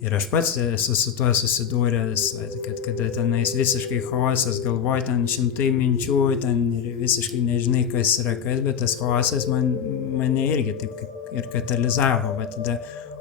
Ir aš pats esu su tuo susidūręs, kad kada tenais visiškai chaosas, galvoj ten šimtai minčių, ten ir visiškai nežinai, kas yra kas, bet tas chaosas mane irgi taip kaip ir katalizavo, tada,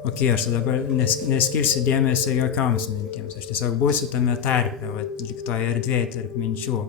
aš dabar neskirsiu dėmesio jokioms mintims, aš tiesiog būsiu tame tarpe, lyg toje erdvėje tarp minčių.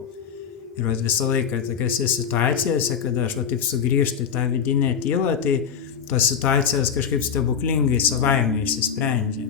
Ir visą laiką tokiose situacijose, kada aš taip sugrįžtu į tą vidinę tylą, tai tos situacijos kažkaip stebuklingai savaime išsisprendžia.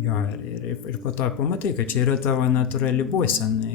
Jo, ir po to pamatai, kad čia yra tavo natūrali būsena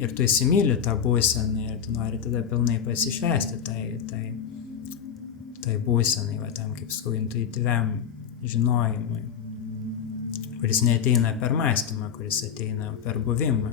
ir tu įsimyli tą būseną ir tu nori tada pilnai pasišvęsti tai būsenai, tam kaip sakau, intuityviam žinojimui. kuris neateina per mąstymą, kuris ateina per buvimą.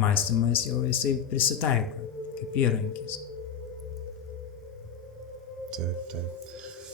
Mąstymas jau jisai prisitaiko kaip įrankis. Taip.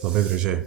Labai gražiai.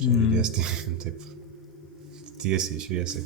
Dėstį, taip, tiesiai, šviesiai.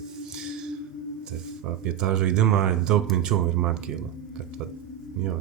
Taip, apie tą žaidimą daug minčių ir man kyla, kad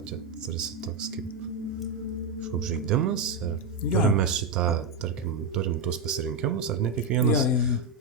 čia tarsi toks kaip kažkoks žaidimas. Turim mes šitą, tarkim, turim tuos pasirinkimus, ar ne kiekvienas,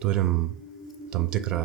turim tam tikrą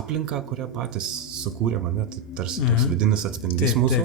aplinką, kurią patys sukūrėm, ne, tai tarsi toks vidinis atspindys mūsų.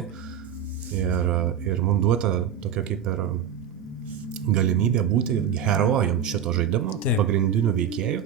Ir mums duota tokia kaip ir galimybė būti herojam šito žaidimo, pagrindiniu veikėju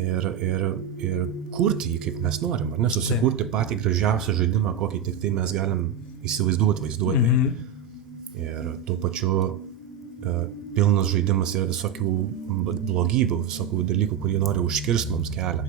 ir kurti jį kaip mes norim, ar ne, susikurti patį gražiausią žaidimą, kokį tik tai mes galim įsivaizduoti, vaizduoti. Ir tuo pačiu pilnas žaidimas yra visokių blogybių, visokių dalykų, kurie nori užkirsti mums kelią.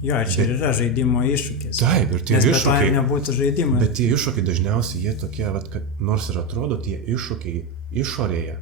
Jo, čia ir yra žaidimo iššūkis. Taip, ir tie iššūkiai. Nes nebūtų žaidimas. Bet tie iššūkiai dažniausiai jie tokie, kad nors ir atrodo tie iššūkiai išorėje,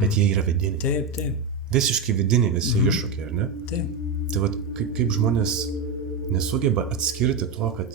bet jie yra vidiniai. Taip. Visiškai vidiniai visi iššūkiai, ar ne? Taip. Tai kaip žmonės nesugeba atskirti to, kad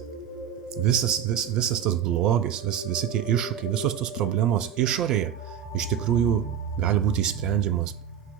visas tas blogis, visi tie iššūkiai, visos tos problemos išorėje iš tikrųjų gali būti išsprendžiamos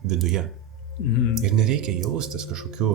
viduje. Ir nereikia jaustis kažkokiu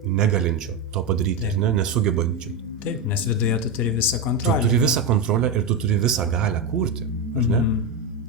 negalinčiu to padaryti, ar ne, nesugebančiu. Taip, nes viduje tu turi visą kontrolę. Tu turi visą kontrolę ir tu turi visą galią kurti, ar ne?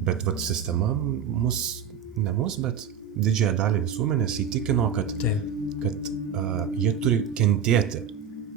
Bet sistema bet didžiąją dalį visuomenės įtikino, kad jie turi kentėti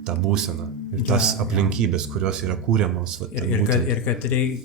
tą būseną ir tas aplinkybės, kurios yra kūriamos.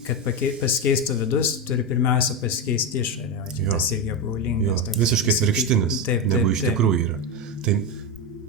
Kad pasikeistų vidus, turi pirmiausia pasikeisti išorę. Tas irgi apgaulingas. Visiškai atvirkštinis, negu iš tikrųjų yra. Tai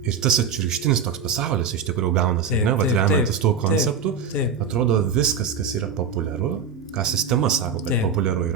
ir tas atvirkštinis toks pasaulis iš tikrųjų gaunasi, remiantis tuo konceptu, atrodo viskas, kas yra populiaru, ką sistema sako, kad populiaru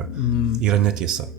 yra netiesa.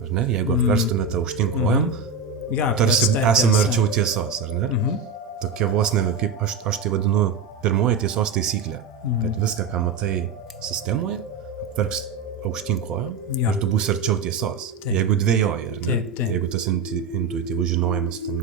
Ar ne? Jeigu apverstume tą aukštyn kojom, tarsi esame arčiau tiesos, ar ne? Tokia vos ne, kaip aš tai vadinu, pirmoji tiesos taisyklė, kad viską, ką matai sistemoje, apverks aukštyn kojom ir tu būsi arčiau tiesos. Jeigu dvejoji, ar ne? Jeigu tas intuityvus žinojimas ten,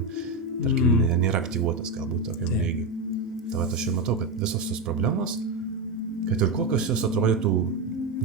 tarkim, nėra aktyvuotas galbūt tokiam lygiui. Tai aš ir matau, kad visos tos problemos, kad ir kokios jos atrodytų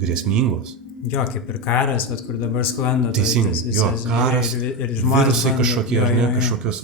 grėsmingos. Jo, kaip ir karas, kur dabar sklando. Teisingai, karas, ir virusai kažkokie, ar ne, kažkokios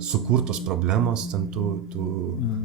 sukurtos problemos, ten tų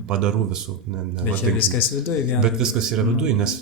padarų visų. Bet čia viskas viduje vien. Bet viskas yra viduje, nes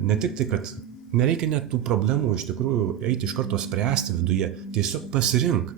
ne tik tai, kad nereikia net tų problemų iš tikrųjų eiti iš karto spręsti viduje, tiesiog pasirink,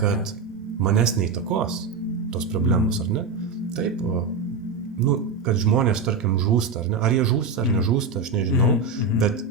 kad manęs neįtakos tos problemos, ar ne? Taip, kad žmonės, tarkim, žūsta, ar ne? Ar jie žūsta, ar nežūsta, aš nežinau, bet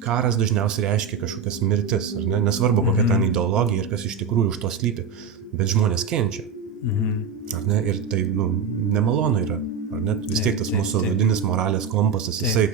karas dažniausiai reiškia kažkokias mirtis, ar ne? Nesvarbu, kokia ten ideologija ir kas iš tikrųjų už to slypi, bet žmonės kenčia, ar ne? Ir tai, nemalonu yra, ar ne? Vis tiek tas mūsų vidinis moralės kompasas, jisai,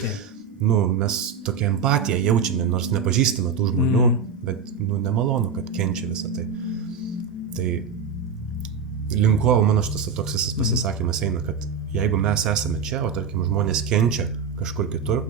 mes tokią empatiją jaučiame, nors nepažįstame tų žmonių, bet, nemalonu, kad kenčia visą tai. Tai linko mano šitas toks visas pasisakymas eina, kad jeigu mes esame čia, o tarkim žmonės kenčia kažkur kitur,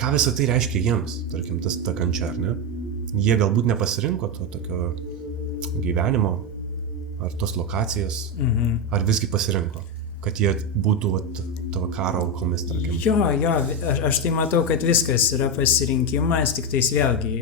ką visą tai reiškia jiems, tarkim, ta kančia, ar ne? Jie galbūt nepasirinko to tokio gyvenimo, ar tos lokacijos, ar visgi pasirinko, kad jie būtų tavo karo aukomis, tarkim. Jo, aš tai matau, kad viskas yra pasirinkimas, tik tais vėlgi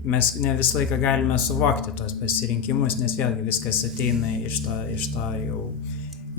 mes ne visą laiką galime suvokti tos pasirinkimus, nes vėlgi viskas ateina iš to jau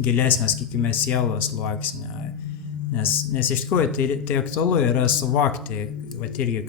gilesnio, sakykime, sielos sluoksnio. Nes iš tikrųjų tai aktualu yra suvokti, irgi,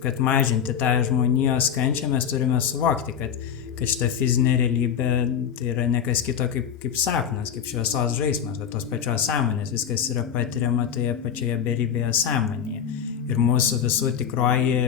kad mažinti tą žmonijos kančią mes turime suvokti, kad šita fizinė realybė tai yra ne kas kito kaip sapnas, kaip šviesos žaismas, tos pačios sąmonės, viskas yra patiriama toje pačioje beribėje sąmonėje. Ir mūsų visų tikroji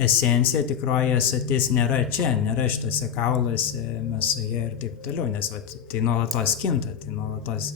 esencija, tikroji esatis nėra čia, nėra šitose kauluose, mėsoje ir taip toliau, nes tai nuolatos kinta, tai nuolatos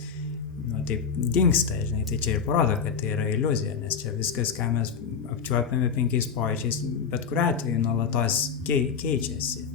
taip dingsta, žinai, tai čia ir parodo, kad tai yra iliuzija, nes čia viskas, ką mes apčiuopiame 5 pojūčiais, bet kuriuo atveju nuolatos keičiasi.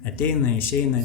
Ateina, išeina,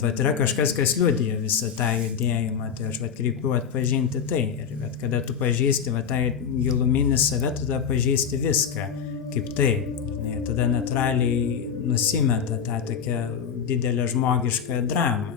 bet yra kažkas, kas liudija visą tą judėjimą, tai aš kreipiu atpažinti tai, ir kada tu pažįsti tą giluminį save, tada pažįsti viską, kaip tai, žinai, tada natūraliai nusimeta tą tokią didelę žmogišką dramą.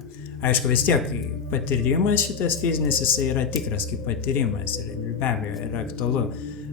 Aišku, vis tiek patyrimas šitas fizinis, jisai yra tikras kaip patyrimas ir be abejo yra aktualu.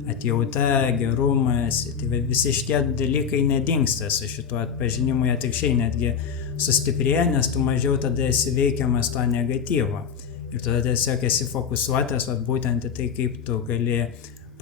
Atjauta, gerumas, tai visi šitie dalykai nedingsta su šituo atpažinimu, jie tikščiai netgi sustiprėja, nes tu mažiau tada esi veikiamas to negatyvo. Ir tada tiesiog esi fokusuotas būtent į tai, kaip tu gali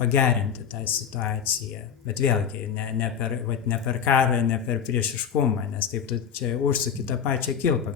pagerinti tą situaciją. Bet vėlgi, ne per karą, ne per priešiškumą, nes taip tu čia užsuki tą pačią kilpą,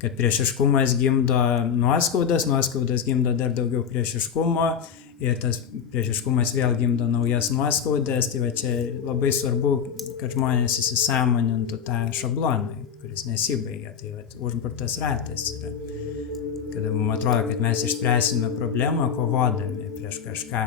kad priešiškumas gimdo nuoskaudas gimdo dar daugiau priešiškumo ir tas priešiškumas vėl gimdo naujas nuoskaudas. Tai čia labai svarbu, kad žmonės įsisąmonintų tą šabloną, kuris nesibaigia. Tai užburtas ratas yra. Kada mums atrodo, kad mes išspręsime problemą kovodami prieš kažką.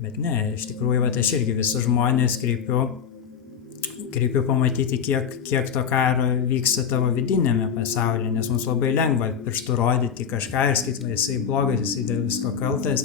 Bet ne, iš tikrųjų, aš irgi visus žmonės kreipiu pamatyti, kiek to karo vyksta tavo vidinėme pasaulyje, nes mums labai lengva pirštu rodyti kažką ir sakyti, jisai blogas, jisai dėl visko kaltas,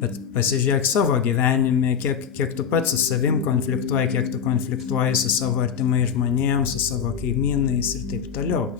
bet pasižiūrėk savo gyvenime, kiek tu pats su savim konfliktuoji, kiek tu konfliktuoji su savo artimais žmonėms, su savo kaimynais ir taip toliau.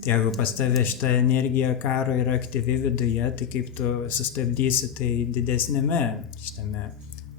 Tai jeigu pas tave šitą energiją karo yra aktyvi viduje, tai kaip tu sustabdysi tai didesnėme šitame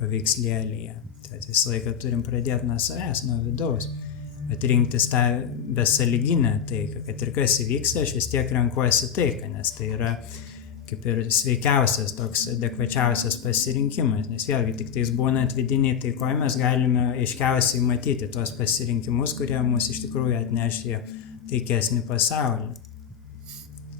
paveikslėlyje. Tai visą laiką turim pradėti nuo savęs, nuo vidaus. Bet rinktis tą besąlyginę taiką, kad ir kas įvyksta, aš vis tiek renkuosi taiką, nes tai yra kaip ir sveikiausias, toks adekvačiausias pasirinkimas. Nes vėlgi, tik tais būnant vidiniai taikoje, mes galime aiškiausiai matyti tuos pasirinkimus, kurie mus iš tikrųjų atneš į taikesnį pasaulį.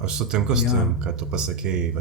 Aš sutinku su tam, kad tu pasakėjai,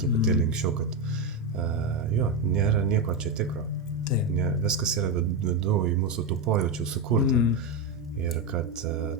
truputėlį anksčiau, kad nėra nieko čia tikro. Viskas yra viduj mūsų tų pojūčių sukurta. Ir kad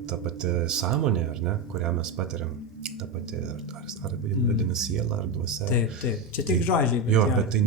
ta pati sąmonė, ar ne, kurią mes patiriam, ta pati, ar vadina siela, ar dvasia. Taip. Čia tik žodžiai, bet tai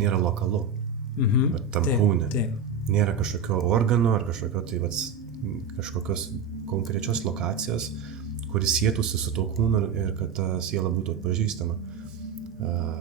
nėra lokalu. Tam kūne. Nėra kažkokio organo, ar kažkokios konkrečios lokacijos, kuris sietųsi su to kūnu ir kad ta siela būtų atpažįstama.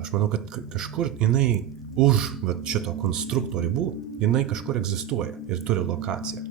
Aš manau, kad kažkur jinai už šito konstrukto ribų, jinai kažkur egzistuoja ir turi lokaciją.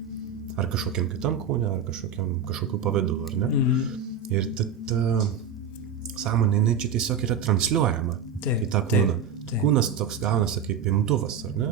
Ar kažkokiam kitam kūne, ar kažkokiu pavidalu, ar ne? Ir ta sąmonė, jinai čia tiesiog yra transliuojama į tą kūną. Kūnas toks gaunasi kaip imtuvas, ar ne?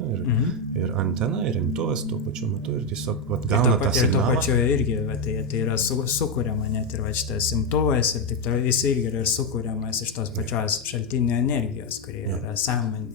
Ir antena, ir imtuvas tuo pačiu metu ir tiesiog gauna tą signalą. Ir tuo pačiu irgi, tai yra sukuriama net ir šitas imtuvas ir taip toliau, jis irgi yra sukuriamas iš tos pačios šaltinio energijos, kurie yra sąmonė.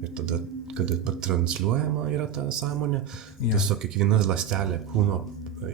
Ir tada, kada transliuojama yra ta sąmonė, tiesiog kiekviena ląstelė kūno,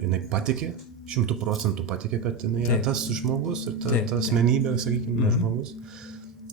jinai patikė, 100% patikė, kad jinai yra tas žmogus ir ta asmenybė, sakykime, žmogus.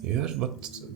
Ir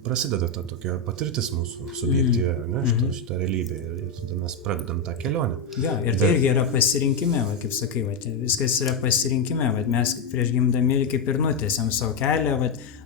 prasideda ta tokia patirtis mūsų subjektyvi, šitą realybę ir tada mes pradedam tą kelionę. Ir tai irgi yra pasirinkime, kaip sakai, viskas yra pasirinkime, mes prieš gimdami kaip ir nutėsiam savo kelią,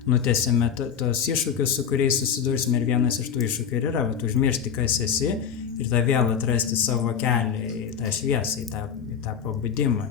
nutėsime tos iššūkius, su kuriais susidursime ir vienas iš tų iššūkių ir yra, užmiršti, kas esi ir tą vėl atrasti savo kelią į tą šviesą, į tą pabudimą.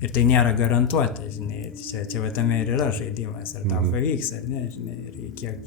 Ir tai nėra garantuota, žinai, čia tame ir yra žaidimas, ar tau pavyks, ar ne, žinai, ir kiek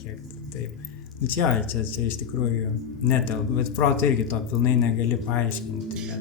taip. Čia iš tikrųjų netelpa, bet proto irgi to pilnai negali paaiškinti.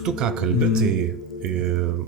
Tu ką kalbė, tai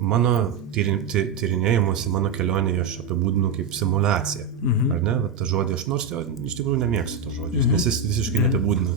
mano tyrinėjimuose, mano kelionėje aš apibūdinu kaip simulaciją, ar ne, tą žodį aš nors iš tikrųjų nemėgstu to žodžius, nes jis visiškai neapibūdina,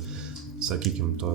sakykime, to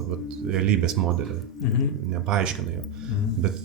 realybės modelio, nepaaiškina jo. Bet,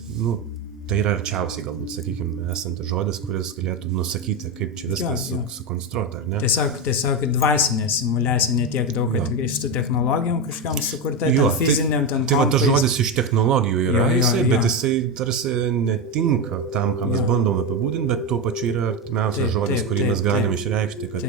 tai yra arčiausiai galbūt, sakykime, esantis žodis, kuris galėtų nusakyti, kaip čia viskas sukonstruota, ar ne? Tiesiog dvasinė simuliacija, ne tiek daug, kad iš tų technologijom kažkam sukurta, fiziniam ten kompais. Tai tas žodis iš technologijų yra, bet jisai tarsi netinka tam, ką mes bandom apibūdinti, bet tuo pačiu yra artimiausias žodis, kurį mes galim išreikšti, kad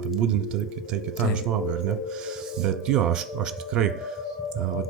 apibūdinti tai kitam žmogui, ar ne? Bet aš tikrai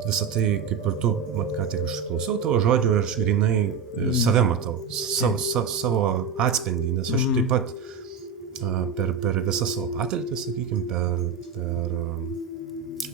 visą tai, kaip ir tu, ką tik aš klausau tavo žodžių ir aš grinai save matau, savo atspendį, nes aš taip pat per visą savo patirtį, sakykime, per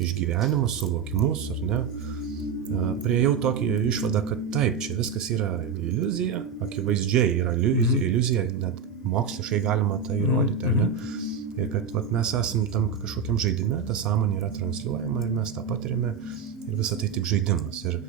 išgyvenimus, suvokimus, ar ne, priėjau tokį išvadą, kad taip, čia viskas yra iliuzija, akivaizdžiai yra iliuzija, net moksliškai galima tai įrodyti, ar ne? Ir kad vat, mes esam tam kažkokiam žaidime, ta sąmonė yra transliuojama ir mes tą patiriame ir visa tai tik žaidimas. Ir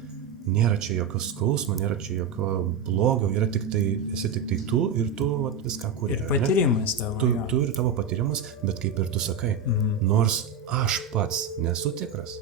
nėra čia jokio skausmo, nėra čia jokio blogio, esi tik tai tu ir tu vat, viską kuri. Ir patyrimas tavo. Tu ir tavo patyrimas, bet kaip ir tu sakai, nors aš pats nesu tikras,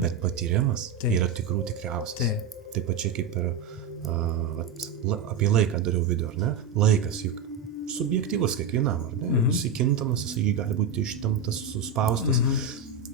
bet patyrimas yra tikrų tikriausias. Taip pačiai kaip ir apie laiką dariau video, ar ne? Laikas juk subjektyvus kiekvienam, ar ne? Jisai kintamas, jisai gali būti ištemptas, suspaustas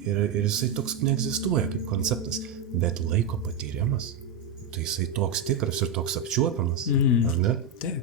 ir jisai toks neegzistuoja kaip konceptas, bet laiko patyrimas, tai jisai toks tikras ir toks apčiuopiamas, ar ne? Taip.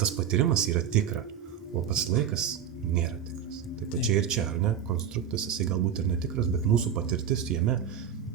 Tas patyrimas yra tikra, o pats laikas nėra tikras. Taip pačiai ir čia, ar ne? Konstruktas jisai galbūt ir netikras, bet mūsų patirtis jame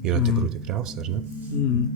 yra tikrų tikriausia, ar ne?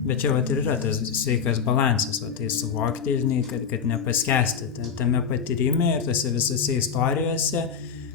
Bet čia vat ir yra tas sveikas balansas, tai suvokti, žinai, kad nepaskesti tame patyrime ir tose visose istorijose,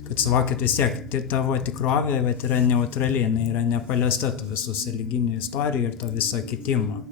kad suvokit vis tiek, tavo tikrovė yra neutrali, jinai yra nepaliesta tų visų sąlyginių istorijų ir to viso kitimo.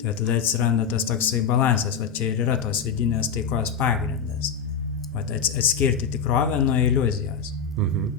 Tai tada atsiranda tas toksai balansas, čia ir yra tos vidinės taikos pagrindas. Atskirti tikrovę nuo iliuzijos.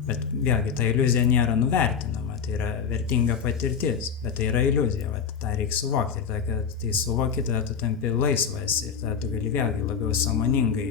Bet vėlgi, ta iliuzija nėra nuvertinama, tai yra vertinga patirtis, bet tai yra iliuzija, tą reikia suvokti. Ir tada, kad tai suvoki, tada tu tampi laisvas ir tada tu gali vėlgi labiau sąmoningai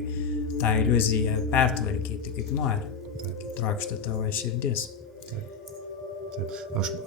tą iliuziją pertvarkyti kaip nori, kaip trokšta tavo širdis. Taip.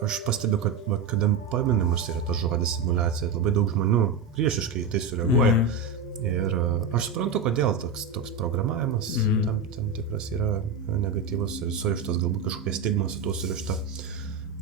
Aš pastebiu, kad kada paminimas yra tas žodis simuliacija, labai daug žmonių priešiškai į tai sureaguoja. Ir aš suprantu, kodėl toks programavimas tam tikras yra negatyvus ir surištas, galbūt kažkokia stigma su tuo surišta,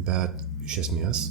bet iš esmės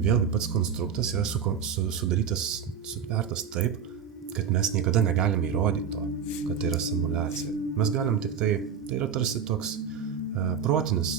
vėlgi pats konstruktas yra sudarytas, sutvertas taip, kad mes niekada negalime įrodyti to, kad tai yra simuliacija. Mes galim tik tai yra tarsi toks protinis,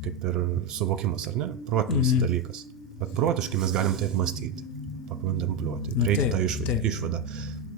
kaip ir suvokimas, ar ne? Protinis dalykas. Bet protiškai mes galim taip mąstyti, pakontempliuoti, reikia tą išvadą.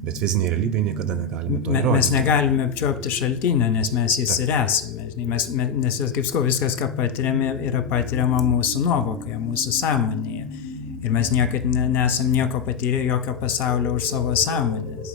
Bet fizinėje realybėje niekada negalime to įrodyti. Mes negalime apčiuopti šaltinio, nes mes jis ir esame. Nes kaip sakau, viskas, ką patiriame, yra patiriama mūsų nuovokoje, mūsų sąmonėje. Ir mes niekad nesam nieko patyrę, jokio pasaulio už savo sąmonės.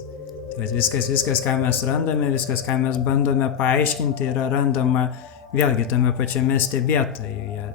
Tai viskas, ką mes randame, viskas, ką mes bandome paaiškinti, yra randama vėlgi tame pačiame stebėtojuje,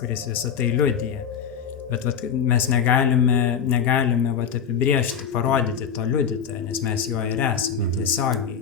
kuris visą tai liudija. Bet mes negalime apibriežti, parodyti to liudytojo, nes mes juo ir esame tiesiogiai.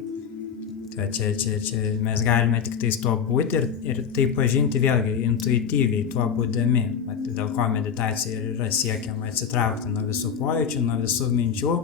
Tai čia mes galime tik tais tuo būti ir tai pažinti vėlgi intuityviai tuo būdami. Dėl ko meditacija yra siekiama atsitraukti nuo visų pojūčių, nuo visų minčių,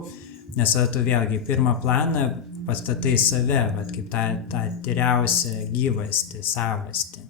nes tu vėlgi pirmą planą pastatai save, kaip tą tyriausią gyvastį, savastį.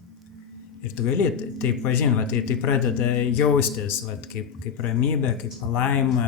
Ir tu gali tai pažinti, tai pradeda jaustis kaip ramybė, kaip palaima.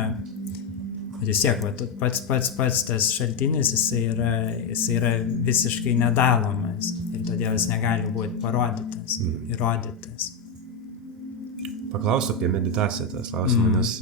Vis tiek, pats tas šaltinis, jisai yra visiškai nedalomas ir todėl jis negali būti parodytas, įrodytas. Paklausiu apie meditaciją tas klausimą, nes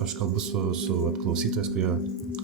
aš kalbu su klausytojais, kurie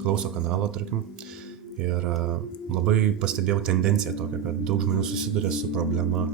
klauso kanalo, tarkim, ir labai pastebėjau tendenciją tokią, kad daug žmonių susiduria su problema,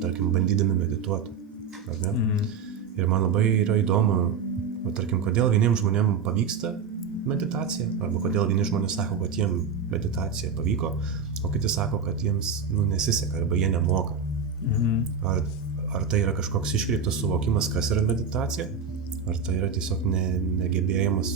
tarkim, bandydami medituoti, ar ne? Ir man labai yra įdomu, tarkim, kodėl vieniems žmonėms pavyksta meditacija, arba kodėl vieni žmonės sako, kad jiems meditacija pavyko, o kiti sako, kad jiems nesiseka, arba jie nemoka. Ar tai yra kažkoks iškreiptas suvokimas, kas yra meditacija, ar tai yra tiesiog negebėjimas,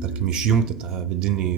tarkim, išjungti tą vidinį...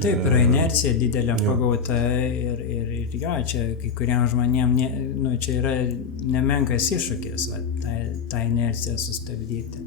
Taip, yra inercija didelė pagauta ir jo, čia kai kuriems žmonėms, čia yra nemenkas iššūkis, tą inerciją sustabdyti.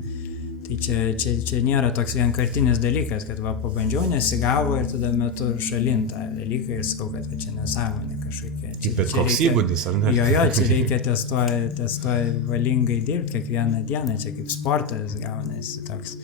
Tai čia nėra toks vienkartinis dalykas, kad pabandžiau, nesigavo ir tada metu šalin tą dalyką ir sakau, kad čia nesąmonė kažkokia. Bet koks įgūdis, ar ne? Jo, čia reikia testuoja valingai dirbti kiekvieną dieną, čia kaip sportas gaunasi toks.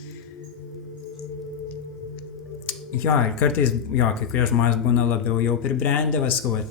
Jo, ir kartais, kai kurie žmonės būna labiau jau pribrendę,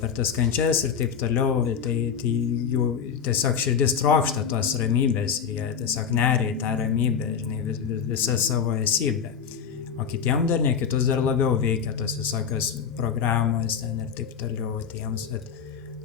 per tas kančias ir taip toliau, tai jų tiesiog širdis trokšta tos ramybės ir jie tiesiog neria į tą ramybę, žinai, visą savo esybę. O kitiem dar ne, kitus dar labiau veikia tos visokios programos ten ir taip toliau, tai jiems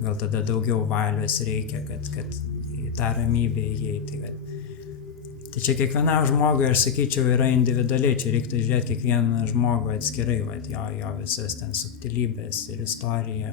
gal tada daugiau valios reikia, kad į tą ramybę įeiti. Tai čia kiekvienam žmogui, aš sakyčiau, yra individualiai, čia reiktų žiūrėti kiekvieną žmogų atskirai, jo visas ten subtilybės ir istorija.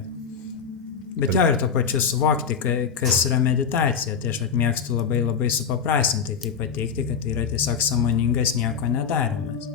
Bet jo ir to pačiu suvokti, kas yra meditacija. Tai aš mėgstu labai labai supaprastintai tai pateikti, kad tai yra tiesiog sąmoningas nieko nedarimas.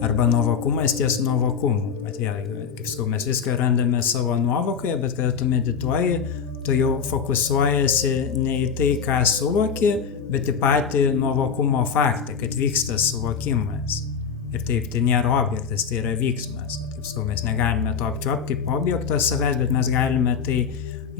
Arba nuovokumas ties nuovokumu. Bet vėlgi, kaip sakau, mes viską randame savo nuovokoje, bet kada tu medituoji, tu jau fokusuojasi ne į tai, ką suvoki, bet į patį nuovokumo faktą, kad vyksta suvokimas. Ir taip, tai nėra objektas, tai yra vyksmas. Kaip sakau, mes negalime to apčiuopti kaip objekto savęs, bet mes galime tai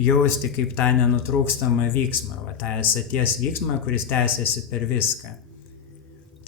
jausti kaip tą nenutrūkstamą vyksmą, tą esaties vyksmą, kuris tęsiasi per viską.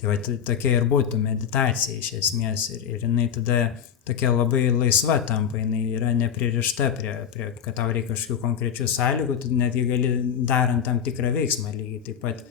Tai tokia ir būtų meditacija iš esmės ir jinai tada tokia labai laisva tampa, jinai yra nepririšta prie kad tau reikia kažkokių konkrečių sąlygų, tu netgi gali darant tam tikrą veiksmą lygiai taip pat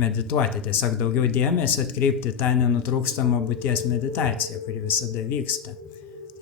medituoti, tiesiog daugiau dėmesio atkreipti tą nenutrūkstamą būties meditaciją, kuri visada vyksta.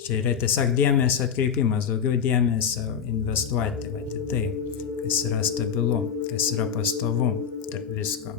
Čia yra tiesiog dėmesio atkreipimas, daugiau dėmesio investuoti į tai, kas yra stabilu, kas yra pastovu tarp visko.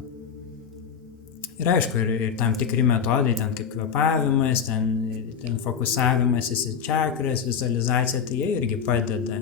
Ir aišku, ir tam tikri metodai, ten kaip kvėpavimas, ten fokusavimasis į čakras, vizualizacija, tai jie irgi padeda.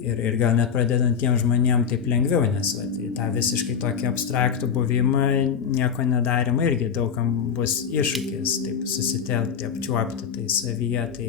Ir gal net pradedant tiem žmonėm taip lengviau, nes tą visiškai tokį abstraktų buvimą, nieko nedarimą irgi daugam bus iššūkis, taip susitelkti, apčiuopti tai savyje, tai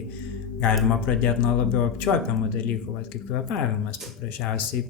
galima pradėti nuo labiau apčiuopiamų dalykų, kaip kvėpavimas, paprasčiausiai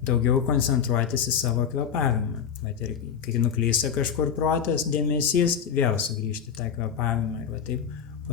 daugiau koncentruotis į savo kvėpavimą. Ir kai nuklysta kažkur protas, dėmesys, vėl sugrįžti tą kvėpavimą ir taip po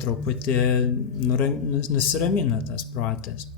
truputį nusiramina tas protas.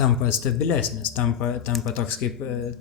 Tampa stabilesnis, tampa toks kaip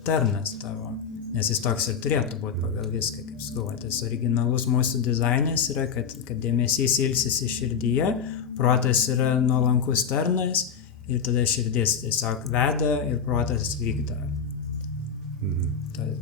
tarnas tavo, nes jis toks ir turėtų būti pagal viską, kaip sakau, tas originalus mūsų dizainas yra, kad dėmesys ilsisi širdyje, protas yra nuolankus tarnas ir tada širdis tiesiog veda ir protas vykdo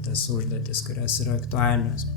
tas užduotis, kurios yra aktualios.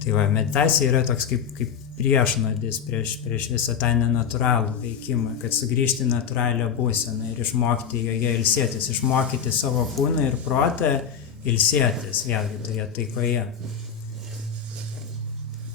Tai meditacija yra toks kaip priešnodis prieš visą tą nenatūralų veikimą, kad sugrįžti natūralią būseną ir išmokti joje ilsėtis, išmokyti savo kūną ir protą ilsėtis vėlgi toje taikoje.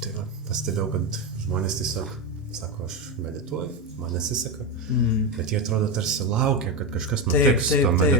Tai pastebėjau, kad žmonės tiesiog sako, aš medituoju, man nesiseka, bet jie atrodo tarsi laukia, kad kažkas nutiks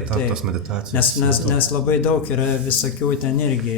tos meditacijos. Nes labai daug yra visokių ten irgi,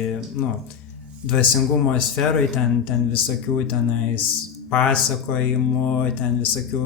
dvasingumo sferoj, ten visokių tenais pasakojimų, ten visokių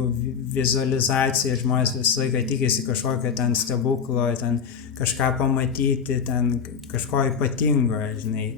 vizualizacijų, žmonės visą laiką tikisi kažkokio ten stebuklo, ten kažką pamatyti, ten kažko ypatingo, žinai.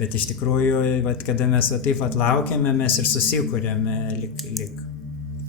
Bet iš tikrųjų, kada mes taip laukiame, mes ir susikūrėme lyg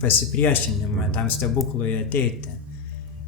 pasipriešinimą tam stebuklui ateiti.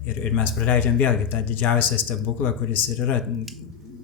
Ir mes praleidžiam vėlgi tą didžiausią stebuklą, kuris ir yra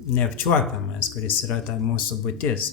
neapčiuopiamas, kuris yra ta mūsų būtis,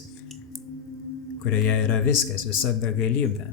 kurioje yra viskas, visa begalybė.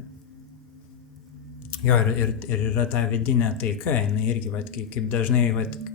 Jo, ir yra ta vidinė taika, jinai irgi, kaip dažnai,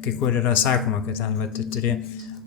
kai kur yra sakoma, kad ten, tu turi,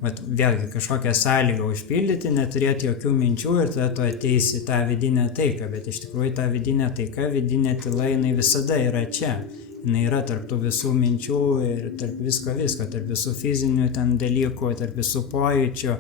vėlgi kažkokią sąlygą užpildyti, neturėti jokių minčių ir tada tu ateisi tą vidinę taiką, bet iš tikrųjų ta vidinė taika, vidinė tyla, jinai visada yra čia. Jinai yra tarp tų visų minčių ir tarp visko, tarp visų fizinių ten dalykų, tarp visų pojūčių.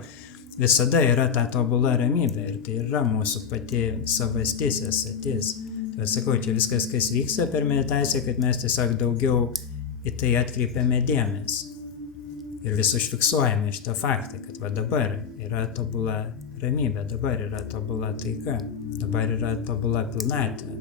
Visada yra ta tobula ramybė ir tai yra mūsų pati savastis, esatis. Tai sakau, čia viskas, kas vyksta per meditaciją, kad mes tiesiog daugiau į tai atkreipiame dėmesį. Ir vis užfiksuojame šitą faktą, kad dabar yra tobula ramybė, dabar yra tobula taika, dabar yra tobula pilnatvė.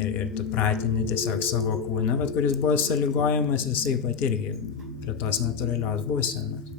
Ir tu pratini tiesiog savo kūną, kuris buvo sąlygojamas visai pat irgi prie tos natūralios būsenos.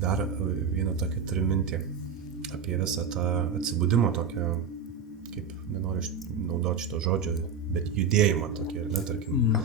Dar vieną tokią turiu mintį apie visą tą atsibudimo tokią, kaip nenoriu naudoti šito žodžio, bet judėjimą tokį, tarkim.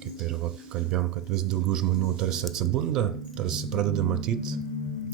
Kaip ir kalbėjom, kad vis daugiau žmonių tarsi atsibunda, tarsi pradeda matyti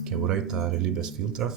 kiaurai tą realybės filtrą.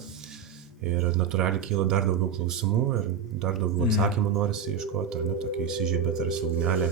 Ir natūraliai kyla dar daugiau klausimų ir dar daugiau atsakymų norisi ieškoti, ar ne, tokia įsižiebė tarsi ugnelė,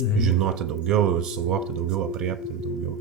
žinoti daugiau, suvokti daugiau, apriepti daugiau.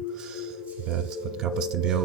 Bet ką pastebėjau,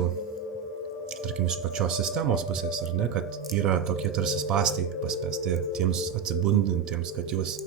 tarkim, iš pačios sistemos pusės, ar ne, kad yra tokie tarsi spąstai paspęsti tiems atsibundantiems, kad juos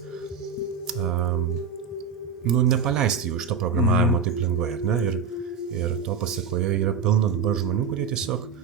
nepaleisti jų iš to programavimo taip lengvai, ar ne, ir to pasiekoje yra pilna dabar žmonių, kurie tiesiog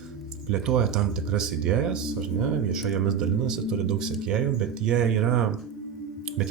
plėtoja tam tikras idėjas, ar ne, viešai jomis dalinasi, turi daug sekėjų, bet jie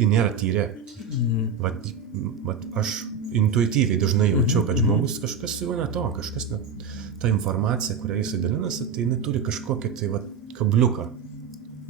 nėra tyri. Vat aš intuityviai dažnai jaučiu, kad žmogus kažkas su juo ne to, kažkas ne, ta informacija, kurią jisai dalinasi, tai jinai turi kažkokį tai vat kabliuką.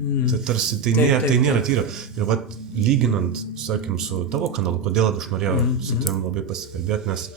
Tai tarsi tai nėra tyra. Ir vat lyginant, sakim, su tavo kanalu, kodėl aš norėjau su tavim labai pasikalbėti, nes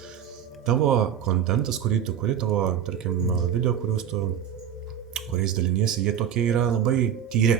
tavo kontentas, kurį tu kuri, tavo, tarkim, video, kuriais daliniesi, jie tokie yra labai tyri.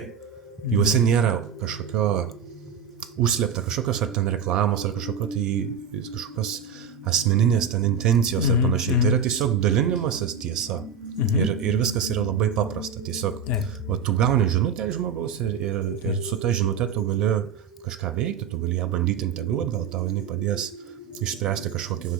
Juose nėra kažkokio užslėpta, kažkokios ar ten reklamos, ar kažkokios asmeninės ten intencijos ar panašiai. Tai yra tiesiog dalinimasis tiesa. Ir viskas yra labai paprasta. Tiesiog tu gauni žinutę iš žmogaus ir su ta žinute tu gali kažką veikti, tu gali ją bandyti integruoti, gal tau jinai padės išspręsti kažkokį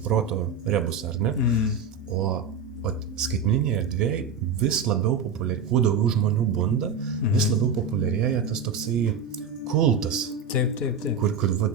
proto rebusą, ar ne? O skaitmeninėje erdvėje vis labiau populiarėja, kuo daugiau žmonių bunda, vis labiau populiarėja tas toksai kultas. Taip. Kur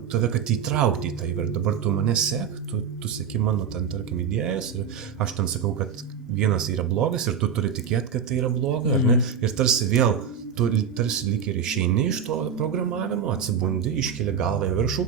tave, kad įtraukti į tai. Ir dabar tu mane sek, tu seki mano ten, tarkim, idėjas ir aš ten sakau, kad vienas yra blogas ir tu turi tikėti, kad tai yra bloga, ar ne? Ir tarsi vėl, tu tarsi lyg ir išeini iš to programavimo, atsibundi, iškeli galvą į viršų,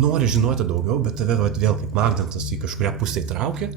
nori žinoti daugiau, bet tave vėl kaip magnetas į kažkurią pusę įtraukia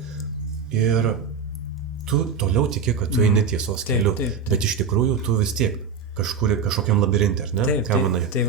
ir tu toliau tiki, kad tu eini tiesos keliu, bet iš tikrųjų tu vis tiek kažkokiam labirinte, ar ne? Tai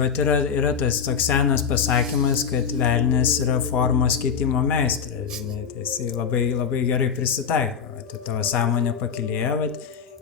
yra tas toks senas pasakymas, kad velnias yra formos keitimo meistras, žinai, tai jisai labai, labai gerai prisitaiko, tavo sąmonė pakilėja,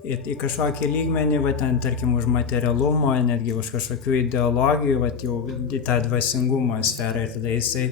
į kažkokį lygmenį, ten, tarkim, už materialumo, netgi už kažkokių ideologijų, jau į tą dvasingumo sferą ir tada jisai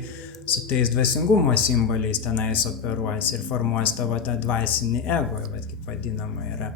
su tais dvasingumo simboliais tenais operuos ir formuos tavo tą dvasinį ego, kaip vadinama yra.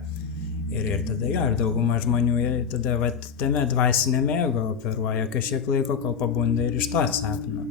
Ir tada ir dauguma žmonių tada tame dvasinėme ego operuoja kažkiek laiko, kol pabunda ir iš to sapno.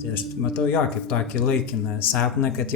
Tai aš matau jo kaip tokį laikiną sapną, kad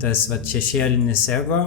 tas šešėlinis ego,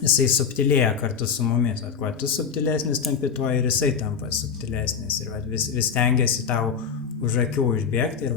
jisai subtilėja kartu su mumis. Kuo tu subtilesnis tampi, tuo ir jisai tampa subtilesnis. Ir vis tengiasi tau už akių užbėgti ir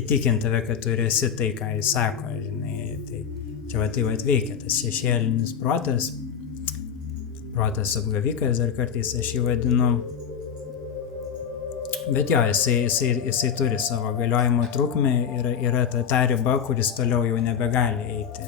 įtikinti tave, kad tu esi tai, ką jis sako, žinai. Tai veikia tas šešėlinis protas apgavikas, dar kartais aš jį vadinu. Bet jo, jisai turi savo galiojimo trukmę, yra ta riba, kuris toliau jau nebegali eiti.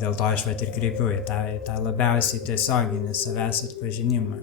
Dėl to aš ir kreipiu į tą labiausiai tiesioginį savęs atpažinimą,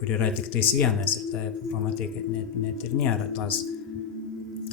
kur yra tik tais vienas ir tai pamatai, kad net ir nėra tos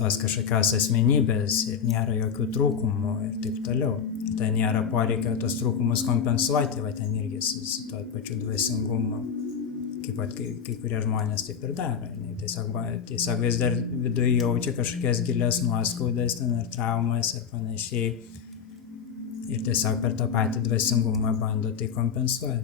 kažkokios asmenybės ir nėra jokių trūkumų ir taip toliau. Ten nėra poreikio tos trūkumus kompensuoti, ten irgi su tuo pačiu dvasingumu, kaip kai kurie žmonės taip ir daro. Tiesiog vis dar viduje jaučia kažkokias gilias nuoskaudas ar traumas ar panašiai ir tiesiog per tą patį dvasingumą bando tai kompensuoti.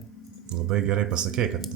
Labai gerai pasakei, kad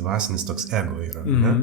dvasinis toks ego yra, ne?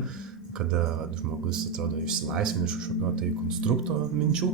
Kada žmogus atrodo išsilaisvina iš kažkokio tai konstrukto minčių,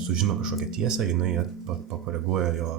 sužino kažkokią tiesą, jinai pakoreguoja jo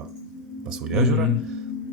pasaulėžiūrą,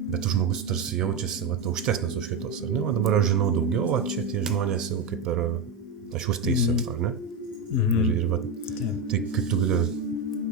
bet žmogus tarsi jaučiasi aukštesnis už kitus, ar ne? O dabar aš žinau daugiau, čia tie žmonės jau kaip ir aš jūs teisiu, ar ne? Ir tai kaip tu gali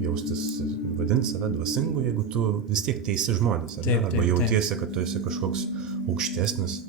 jaustis, vadinti save dvasingu, jeigu tu vis tiek teisi žmonės, ar ne? Arba jautiesi, kad tu esi kažkoks aukštesnis,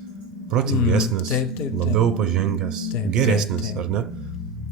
protingesnis, labiau pažengęs, geresnis, ar ne?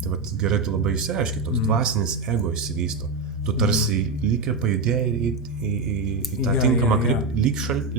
Tai gerai tu labai išsireiški, toks dvasinis ego išsivysto. Tu tarsi lyg ir pajudėjai į tą tinkamą kryptį,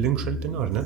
link šaltinio, ar ne?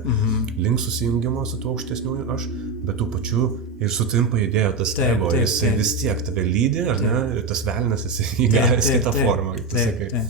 Link susijungimo su tuo aukštesniu aš, bet tų pačių ir su tavim pajudėjo tas ego, jisai vis tiek tave lydi, ar ne? Ir tas velnias jisai įgavęs kitą formą, kaip tu sakai.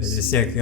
Bet vis tiek,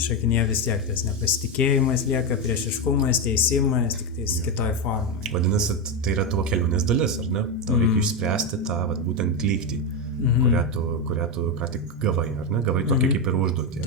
šakinėje vis tiek tas nepasitikėjimas lieka, priešiškumas, teisimas, tik tais kitoj formai. Vadinasi, tai yra tavo kelionės dalis, ar ne? Tau reikia išspręsti tą būtent lygtį, kurią tu ką tik gavai, ar ne? Gavai tokį kaip ir užduotį.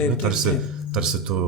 Tarsi tu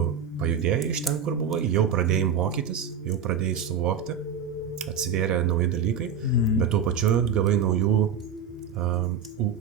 pajudėjai iš ten, kur buvai, jau pradėjai mokytis, jau pradėjai suvokti, atsivėrė nauji dalykai, bet tuo pačiu gavai naujų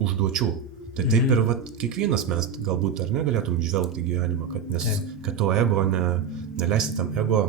užduočių. Tai taip ir kiekvienas mes galbūt ar ne galėtum žvelgti gyvenimą, kad to ego neleisti tam ego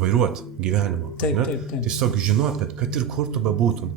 vairuoti gyvenimo. Tiesiog žinot, kad ir kur tu bebūtum,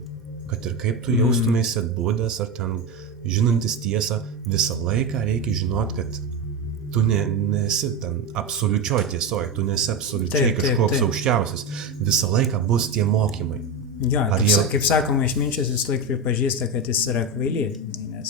kad ir kaip tu jaustumėsi atbūdęs ar ten žinantis tiesą, visą laiką reikia žinot, kad tu nesi ten absoliučioj tiesoje, tu nesi absoliučiai kažkoks aukščiausias. Visą laiką bus tie mokymai. Jo, kaip sakoma, išminčius vis laik pripažįsta, kad jis yra kvailys, nes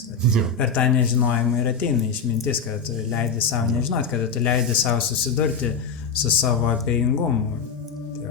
per tą nežinojimą ir ateina išmintis, kad tu leidi savo nežinot, kad tu leidi savo susidurti su savo abejingumu.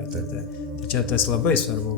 Tai čia tas labai svarbu,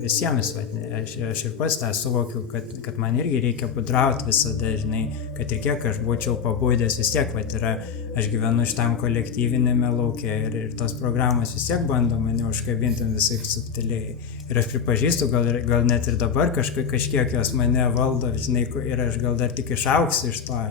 visiems, aš ir pats tą suvokiu, kad man irgi reikia pudrauti visada, žinai, kad ir kiek aš būčiau pabudęs, vis tiek, aš gyvenu šitam kolektyvinėme lauke ir tos programos vis tiek bando mane užkabinti visai subtiliai. Ir aš pripažįstu, gal net ir dabar kažkiek jos mane valdo, žinai, ir aš gal dar tik išauksiu iš to.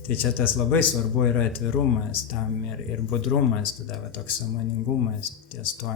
Tai čia tas labai svarbu yra atvirumas tam ir budrumas, tada toks sąmoningumas ties to.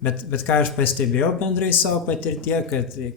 Bet ką aš pastebėjau bendrai savo patirtie,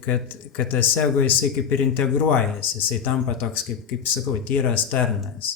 kad tas ego jisai kaip ir integruojasi, jisai tampa toks, kaip sakau, tyras tarnas.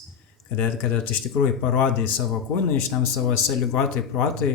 Kada tu iš tikrųjų parodai savo kūnui, iš tam savo sąlygotai protui,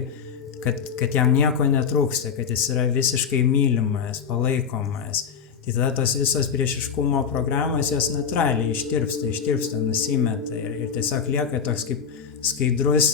kad jam nieko netrūksta, kad jis yra visiškai mylimas, palaikomas. Tai tada tos visos priešiškumo programos jos natūraliai ištirpsta, nusimeta ir tiesiog lieka toks kaip skaidrus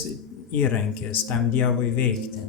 įrankis tam Dievui veikti.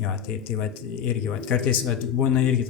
Jo, tai irgi, kartais būna irgi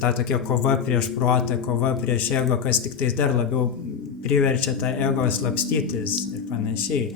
ta tokia kova prieš protą, kova prieš ego, kas tik tais dar labiau priverčia tą ego slapstytis ir panašiai.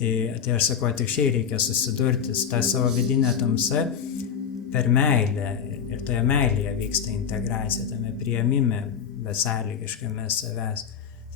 Tai aš sakau, tik šiai reikia susidurti su tą savo vidinę tamsą per meilę. Ir toje meilėje vyksta integracija, tame priėmime besąlygiškame savęs.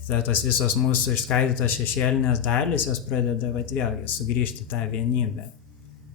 Tai tos visos mūsų išskaidytos šešėlinės dalys, jos pradeda vėlgi sugrįžti tą vienybę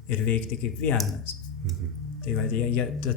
ir veikti kaip vienas. Tai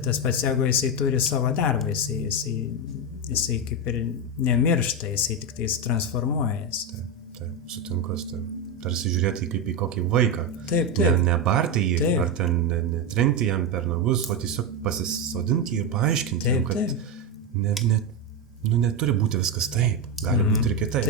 tas pats ego, jisai turi savo darbą, jisai kaip ir nemiršta, jisai tik tais transformuojasi. Taip, sutinku, tarsi žiūrėti kaip į kokį vaiką. Taip. Nebarti jį, ar ten netrenkti jam per nagus, o tiesiog pasisodinti jį ir paaiškinti jam, kad neturi būti viskas taip. Gali būti ir kitaip.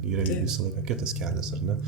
Yra visą laiką kitas kelias, ar ne?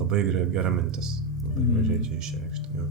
Labai gera mintis. Labai gražiai čia išreikšta.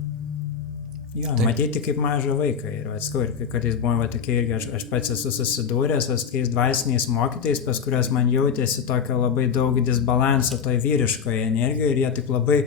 Jo, matyti kaip mažą vaiką. Ir kartais buvo tokie irgi, aš pats esu susidūręs su tokiais dvasiniais mokytojais, pas kurios man jautėsi tokio labai daug disbalanso toj vyriškoje energijoje ir jie taip labai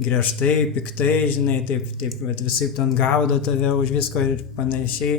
griežtai, piktai, žinai, taip visai ten gaudo tave už visko ir panašiai.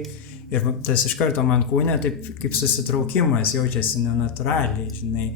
Ir tas iš karto man kūne taip kaip susitraukimas jaučiasi nenatūraliai, žinai.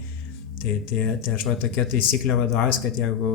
Tai aš tokia taisyklė vadovaujuosi, kad jeigu,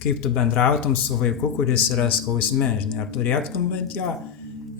kaip tu bendrautum su vaiku, kuris yra skausme, žinai, ar tu rėktum, bet jo,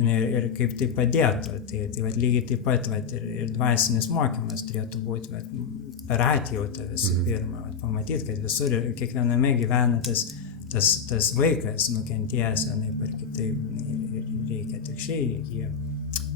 ir kaip tai padėtų. Tai lygiai taip pat ir dvasinis mokymas turėtų būti per atjautą visų pirma, pamatyti, kad visur ir kiekviename gyvena tas vaikas nukentėjęs vienaip ar kitaip, ir reikia tik šiai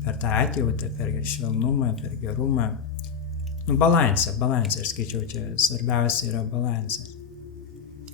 per tą atjautą, per švelnumą, per gerumą. Balansą, aš skaičiau, čia svarbiausia yra balansas.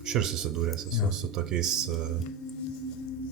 Aš ir susidūręs su tokiais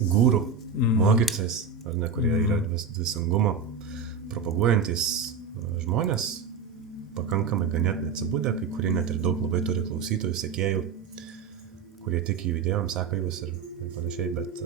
gūrų mokytojais, ar ne, kurie yra dvasingumo propaguojantis žmonės, pakankamai ganėtinai atsibudę, kai kurie net ir daug labai turi klausytojų, sekėjų, kurie tik jų idėjom seka juos ir panašiai, bet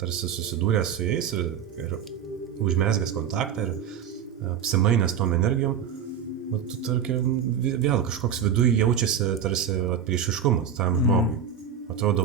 tarsi susidūręs su jais ir užmezgęs kontaktą ir apsimainęs tom energijom, tu tarkim, vėl kažkoks viduj jaučiasi tarsi priešiškumas tam žmogui. Atrodo,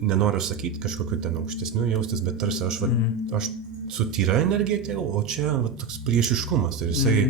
nenoriu sakyti kažkokiu ten aukštesniu jaustis, bet tarsi aš su tyra energija atėjau, o čia toks priešiškumas. Ir jisai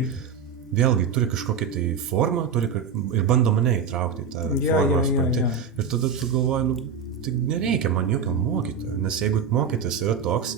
vėlgi turi kažkokią tai formą ir bando mane įtraukti į tą formą. Ir tada tu galvoji, tai nereikia man jokio mokytojo, nes jeigu mokytojas yra toks,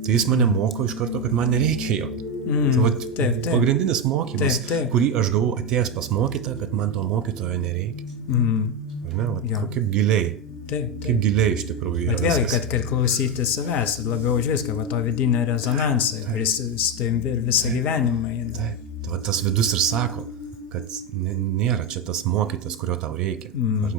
tai jis mane moko iš karto, kad man nereikia jo. Pagrindinis mokymas, kurį aš gavau atėjęs pas mokytą, kad man to mokytojo nereikia. Ar ne? Kaip giliai. Kaip giliai iš tikrųjų yra. Bet vėlgi, kad klausyti savęs, labiau už viską, to vidinio rezonansą, kuris su tavim ir visą gyvenimą. Tai tas vidus ir sako, kad nėra čia tas mokytas, kurio tau reikia, ar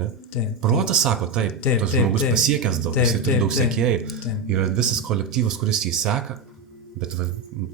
ne? Protas sako, taip, tas žmogus pasiekęs daug, jis turi daug sekėjų, yra visas kolektyvas, kuris jį seka, bet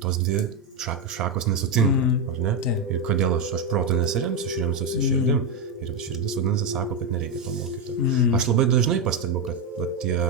tos dvi šakos nesutinka, ar ne? Ir kodėl aš proto nesiremsiu, aš remsiuosi širdim. Ir širdis vadinasi sako, kad nereikia to mokytojo. Aš labai dažnai pastebiu, kad tie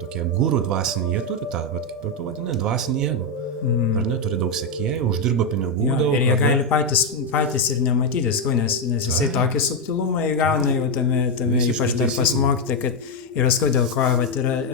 tokie gūrų dvasiniai, jie turi tą, bet kaip ir tu vadini, dvasinį jėgų. Ar ne, turi daug sekėjų, uždirba pinigų daug. Ir jie gali patys ir nematyti, nes jisai tokį subtilumą įgauna jau tame ypač dar pasimokyti, kad yra dėl ko,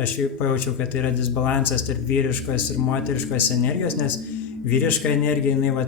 aš pajaučiau, kad tai yra disbalansas tarp vyriškos ir moteriškos energijos, nes vyriška energija, jinai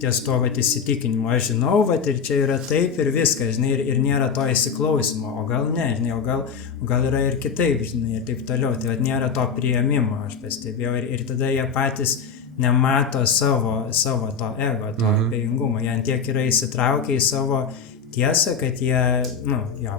ties to įsitikinimu, aš žinau, ir čia yra taip ir viskas, žinai, ir nėra to įsiklausimo, o gal ne, žinai, o gal yra ir kitaip, žinai, ir taip toliau, tai nėra to priėmimo, aš pastebėjau, ir tada jie patys nemato savo to ego, to abejingumo, jie tiek yra įsitraukę į savo tiesą, kad jie,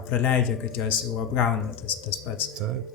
praleidžia, kad juos jau apgauna tas pats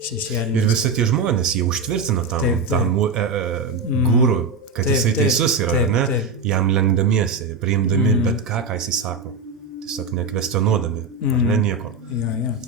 šešėlis. Ir visi tie žmonės, jie užtvirtina tam gūrų, kad jisai teisus yra, ne? Jam lenkdamiesi, priimdami bet ką jisai sako, tiesiog nekvestionuodami, ar ne nieko.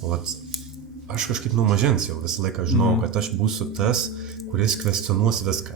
O aš kažkaip nuo mažens jau visą laiką žinau, kad aš būsiu tas, kuris kvestionuos viską.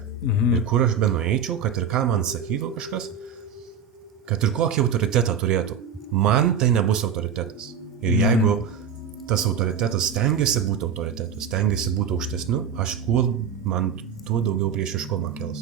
Ir kur aš benueičiau, kad ir ką man sakytų kažkas, kad ir kokį autoritetą turėtų, man tai nebus autoritetas. Ir jeigu tas autoritetas stengiasi būti autoritetu, stengiasi būti aukštesniu, man tuo daugiau priešiškumo kels.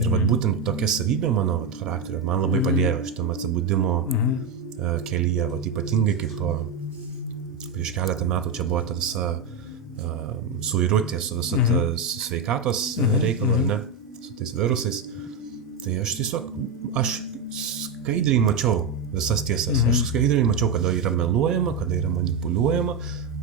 Ir būtent tokia savybė mano charakterio man labai padėjo šitam atsibudimo kelyje, ypatingai kaip prieš keletą metų čia buvo ta visa suirutė su viso sveikatos reikalu, ar ne, su tais virusais. Tai aš skaidriai mačiau visas tiesas. Aš skaidriai mačiau, kada yra meluojama, kada yra manipuliuojama,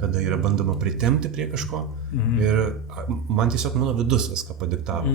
kada yra bandoma pritempti prie kažko. Ir man tiesiog mano vidus viską padiktavo.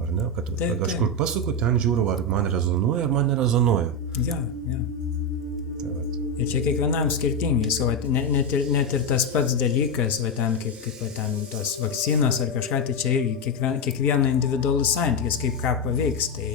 Ar ne? Kad aš kur pasuku, ten žiūriu, ar man rezonuoja, ar man nerezonuoja. Ir čia kiekvienam skirtingai, net ir tas pats dalykas, kaip tos vakcinos ar kažką, tai čia irgi kiekvieno individualus santykis, kaip ką paveiks tai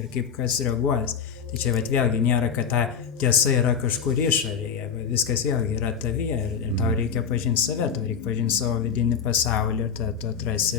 ir kaip kas reaguos. Tai čia vėlgi nėra, kad ta tiesa yra kažkur išorėje, viskas vėlgi yra tavyje ir tau reikia pažinti save, tau reikia pažinti savo vidinį pasaulį ir tu atrasi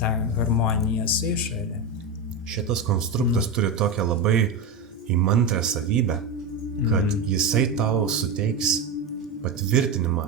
tą harmoniją su išorė. Šitas konstruktas turi tokią labai įmantrią savybę, kad jisai tau suteiks patvirtinimą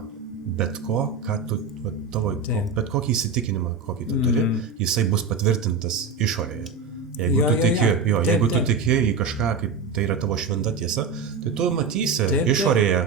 bet kokį įsitikinimą, kokį tu turi, jisai bus patvirtintas išorėje. Jeigu tu tiki į kažką, kaip tai yra tavo šventa tiesa, tai tu matysi išorėje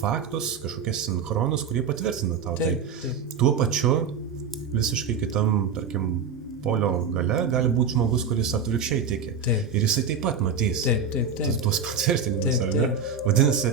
faktus, kažkokias sinchronus, kurie patvirtina tau. Tuo pačiu visiškai kitam, tarkim, polio gale gali būti žmogus, kuris atvirkščiai tiki. Ir jisai taip pat matys tuos patvirtinimus. Vadinasi,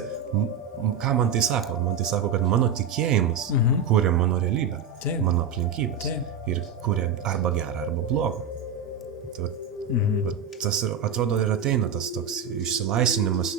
ką man tai sako? Man tai sako, kad mano tikėjimas kuria mano realybę, mano aplinkybės. Ir kuria arba gerą, arba blogą. Tas atrodo ir ateina tas toks išsilaisvinimas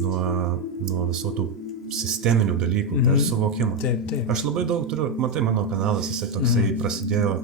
nuo visų tų sisteminių dalykų per suvokimą. Aš labai daug turiu, matai, mano kanalas, jisai toksai prasidėjo.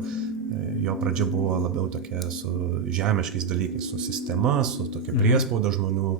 Jo pradžia buvo labiau tokia su žemiškais dalykais, su sistema, su tokia priespauda žmonių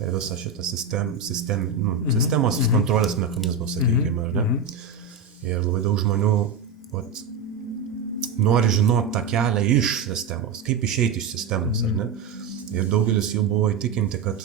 per visą šitą sistemos kontrolės mechanizmus, sakykime, ar ne? Ir labai daug žmonių nori žinoti tą kelią iš sistemos, kaip išeiti iš sistemos, ar ne? Ir daugelis jų buvo įtikinti, kad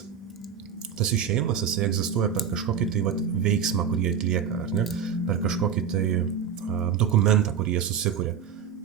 tas išėjimas, jisai egzistuoja per kažkokį tai veiksmą, kurį jie atlieka, ar ne? Per kažkokį tai dokumentą, kurį jie susikuria.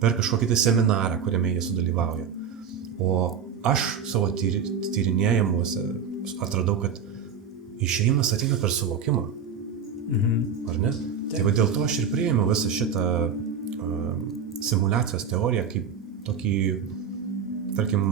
Per kažkokį tai seminarą, kuriame jie sudalyvauja. O aš savo tyrinėjimuose atradau, kad išėjimas ateina per suvokimą. Ar ne? Tai dėl to aš ir priėmiau visą šitą simulacijos teoriją kaip tokį, tarkim,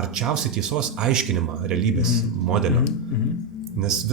arčiausiai tiesos aiškinimą realybės modelio. Nes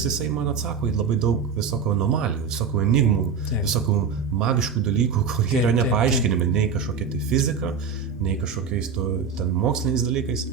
jisai man atsako į labai daug visokių anomalijų, visokių enigmų, visokių magiškų dalykų, kurie yra nepaaiškinami, nei kažkokia tai fizika, nei kažkokiais ten moksliniais dalykais.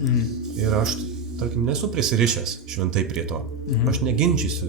Ir aš, tarkim, nesu prisirišęs šventai prie to. Aš neginčysiu,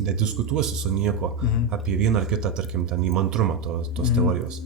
nediskutuosiu su nieko apie vieną ar kitą, tarkim, ten įmantrumą tos teorijos.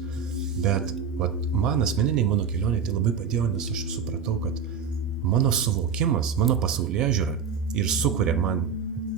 Bet man asmeniniai, mano kelionė tai labai padėjo, nes aš supratau, kad mano suvokimas, mano pasaulėžiūra ir sukuria man,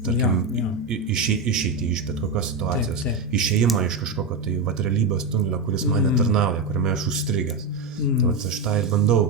tarkim, išeiti iš bet kokios situacijos, išėjimą iš kažkokio tai realybės tunelio, kuris mane tarnauja, kuriame aš užstrigęs. Tai aš tą ir bandau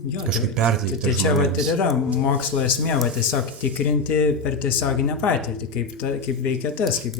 kažkaip perteikti. Tai čia vat ir yra mokslo esmė, va tiesiog tikrinti per tiesioginę patirtį, kaip veikia tas, kaip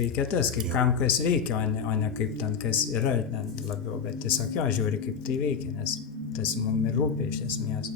kam kas veikia, o ne kaip ten kas yra ten labiau, bet tiesiog žiūri, kaip tai veikia, nes tas mums ir rūpi iš esmės.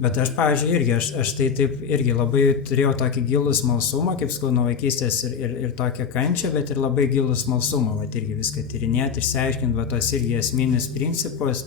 Bet aš, pavyzdžiui, irgi, aš tai taip irgi labai turėjau tokį gilų smalsumą, kaip sakau, nuo vaikystės ir tokią kančią, bet ir labai gilų smalsumą, va irgi viską tyrinėti, išsiaiškinti, va tos irgi esminius principus.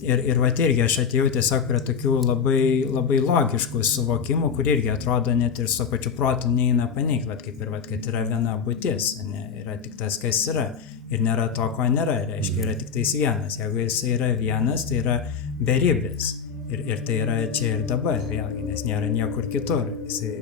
Ir va irgi aš atėjau tiesiog prie tokių labai, labai logiškų suvokimų, kur irgi atrodo net ir su pačiu protu neina paneigti, va kaip ir va, kad yra viena būtis, ne, yra tik tas, kas yra. Ir nėra to, ko nėra, reiškia, yra tik tais vienas. Jeigu jisai yra vienas, tai yra beribis. Ir tai yra čia ir dabar vėlgi, nes nėra niekur kitur.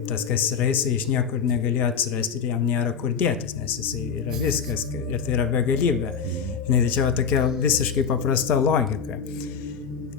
Tas, kas yra, jisai iš niekur negalėjo atsirasti ir jam nėra kur dėtis, nes jisai yra viskas ir tai yra begalybė. Žinai, tai čia va tokia visiškai paprasta logika,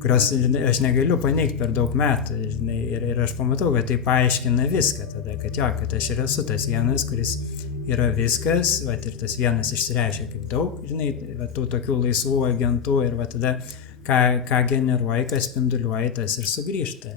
kurios aš negaliu paneigti per daug metų. Žinai, ir aš pamatau, kad tai paaiškina viską tada, kad aš ir esu tas vienas, kuris yra viskas, va, ir tas vienas išsireiškia kaip daug, žinai, va, tų tokių laisvų agentų ir va tada ką generuoja, ką spinduliuoja, tas ir sugrįžta.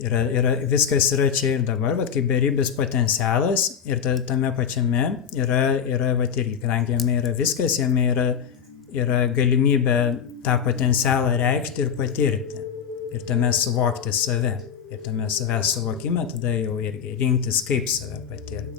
Yra, viskas yra čia ir dabar, bet kaip beribis potencialas ir tame pačiame yra vat irgi, kadangi jame yra viskas, jame yra galimybė tą potencialą reikšti ir patirti ir tame suvokti save. Ir tame savęs suvokime tada jau irgi rinktis, kaip save patirti.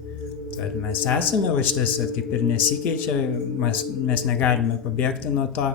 Ar mes esame, va šitas kaip ir nesikeičia, mes negalime pabėgti nuo to,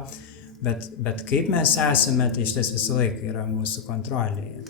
bet kaip mes esame, tai šitas visą laiką yra mūsų kontrolėje.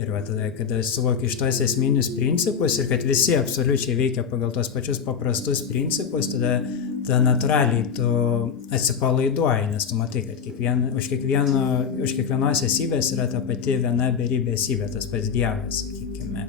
Ir va tada, kada suvoki šitos esminius principus ir kad visi absoliučiai veikia pagal tos pačius paprastus principus, tada natūraliai tu atsipalaiduoji, nes tu matai, kad už kiekvienos esybės yra ta pati viena beribė esybė, tas pats Dievas, sakykime.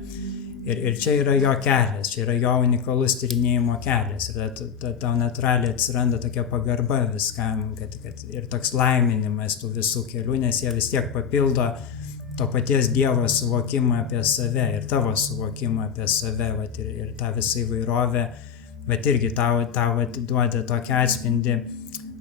Ir čia yra jo kelias, čia yra jo unikalus tyrinėjimo kelias. Ir tau natūraliai atsiranda tokia pagarba viskam, kad ir toks laiminimas tų visų kelių, nes jie vis tiek papildo to paties Dievo suvokimą apie save ir tavo suvokimą apie save, vat, ir tą visą įvairovę, bet irgi tau duoda tokį atspindį,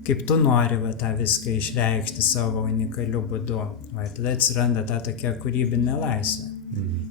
kaip tu nori tą viską išreikšti savo unikaliu būdu. Ir tada atsiranda ta tokia kūrybinė laisvė.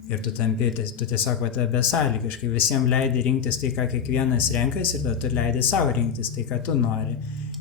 Ir tu tiesiog besąlygiškai visiems leidi rinktis tai, ką kiekvienas renkasi, ir tada tu leidi savo rinktis tai, ką tu nori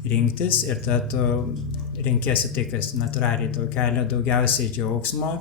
rinktis, ir tada tu renkėsi tai, kas natūraliai tau kelia daugiausiai džiaugsmo,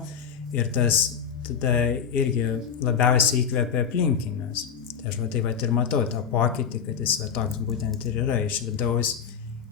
ir tas tada irgi labiausiai įkvepia aplinkinius. Tai aš taip ir matau tą pokytį, kad jis toks būtent ir yra iš vidaus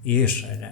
į išorę.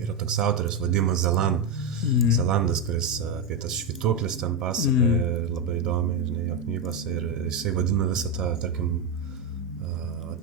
Yra toks autorius Vadimas Zelandas, kuris apie tas švytuoklis ten pasakoja labai įdomiai, žinai, jo knygose, ir jisai vadina visą tą, tarkim,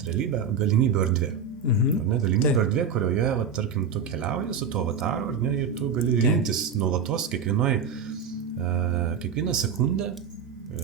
realybę galimybių erdvė. Galimybių erdvė, kurioje, tarkim, tu keliauji su tuo avataru, ir tu gali rinktis nuolatos kiekvieną sekundę,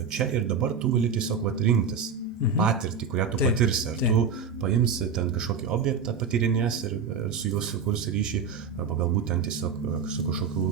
čia ir dabar tu gali tiesiog rinktis patirtį, kurią tu patirsi. Ar tu paimsi ten kažkokį objektą, patyrinėsi ir su juo sukursi ryšį, arba galbūt ten tiesiog su kažkokiu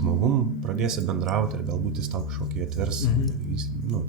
žmogum pradėsi bendrauti, ir galbūt jis tau kažkokį atvers,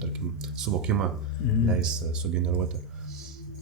tarkim, suvokimą leis sugeneruoti.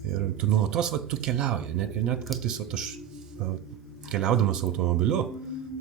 Ir tu nuolatos tu keliauji, ir net kartais aš keliaudamas automobiliu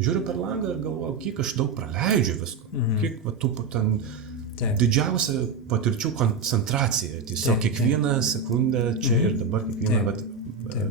žiūriu per langą ir galvoju, kiek aš daug praleidžiu visko, kiek tu ten didžiausia patirčių koncentracija, tiesiog kiekvieną sekundę čia ir dabar,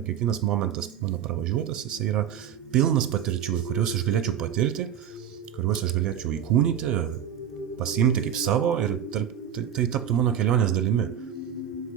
kiekvienas momentas mano pravažiuotas, jis yra pilnas patirčių, kuriuos aš galėčiau patirti, kuriuos aš galėčiau įkūnyti, pasiimti kaip savo, ir tai taptų mano kelionės dalimi.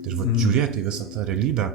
Ir žiūrėti į visą tą realybę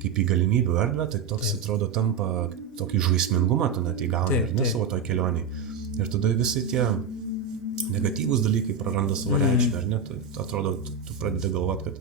kaip į galimybių erdvę, tai toks atrodo tampa tokį žaismingumą tu net įgauni, ar ne, savo toj kelioniai. Ir tada visai tie negatyvūs dalykai praranda savo reikšmę, ar ne? Atrodo, tu pradedi galvoti, kad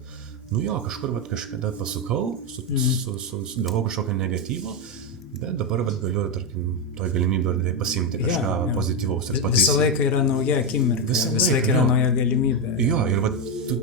kažkur kažkada pasukau, gavau kažkokio negatyvo, bet dabar galiu, tarkim, toj galimybę erdvėje pasiimti kažką pozityvaus ir pataisyt. Visą laiką yra nauja akimirka, visą laiką yra nauja galimybė. Jo, ir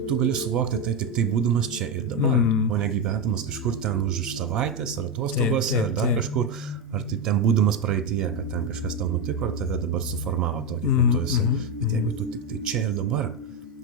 tu gali suvokti tai tik tai būdamas čia ir dabar, o ne gyvendamas kažkur ten už savaitės, ar atostogose, ar dar kažkur, ar tai ten būdamas praeityje, kad ten kažkas tau nutiko, ar tave dabar suformavo tokį, kad tu esi. Bet jeigu tu tik tai čia ir dabar,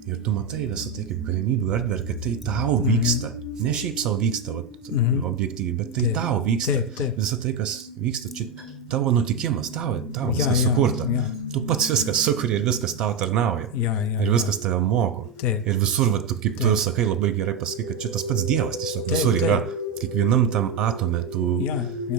ir tu matai visą tai kaip galimybių erdvę, ir kad tai tau vyksta, ne šiaip savo vyksta objektyviai, bet tai tau vyksta. Visa tai, kas vyksta, čia tavo nutikimas, tau viskas sukurta. Tu pats viskas sukuri ir viskas tau tarnauja. Ir viskas tave moko. Ir visur, tu, kaip tu sakai, labai gerai pasakai, kad čia tas pats Dievas tiesiog visur yra. Kiekvienam tam atome tu,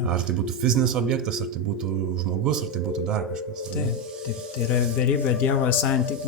ar tai būtų fizinis objektas, ar tai būtų žmogus, ar tai būtų dar kažkas. Taip, tai yra beribė Dievo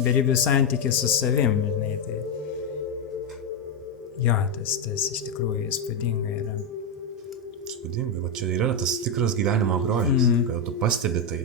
beribė santykis su savim, žinai, tai tas iš tikrųjų įspūdinga yra. Įspūdinga, va čia yra tas tikras gyvenimo grožis, kad tu pastebi tai,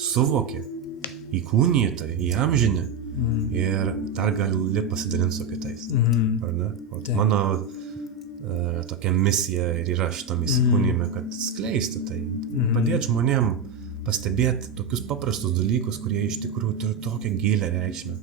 suvoki, įkūniji tai, įamžini ir dar gali pasidalinti su kitais. Ar ne? Mano tokia misija ir yra šitame įsikūnijime, kad skleisti tai, padėti žmonėm pastebėti tokius paprastus dalykus, kurie iš tikrųjų turi tokią gilę reikšmę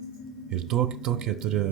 ir tokie turi,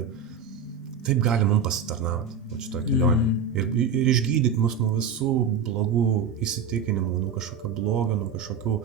taip gali mums pasitarnauti šitoje kelionėje ir išgydyti mus nuo visų blogų įsitikinimų, nuo kažkokio blogio, nuo kažkokių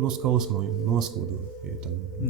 nuskausmų, nuoskaudų,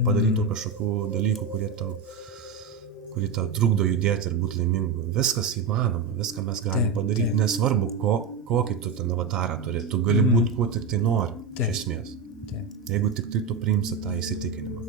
padarytų kažkokių dalykų, kurie tau trukdo judėti ir būti laimingu. Viskas įmanoma, viską mes galime padaryti, nesvarbu, kokį tu ten avatarą turi, tu gali būti kuo tik tai nori, iš esmės. Jeigu tik tai tu priimsi tą įsitikinimą.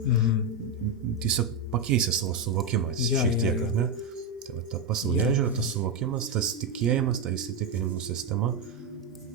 Tiesiog pakeisi savo suvokimą šiek tiek, ar ne? Tai va, ta pasaulėžiūra, tas suvokimas, tas tikėjimas, ta įsitikinimų sistema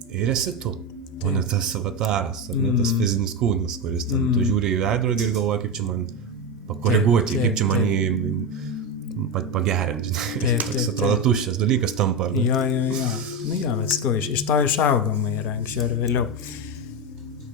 ir esi tu, o ne tas avataras, ar ne tas fizinis kūnas, kuris ten tu žiūri į veidrodį ir galvoja, kaip čia man pakoreguoti, kaip čia man pagerinti. Toks atrodo tuščias dalykas tampa. Jo. Bet sakau, iš to išaugama yra anksčiau ir vėliau.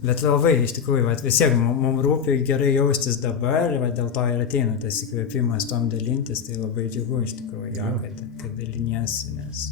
Bet labai, iš tikrųjų, vis tiek mums rūpi gerai jaustis dabar, dėl to ir ateina tas įkvėpimas tom dalintis, tai labai džiugu iš tikrųjų, kad daliniesi, nes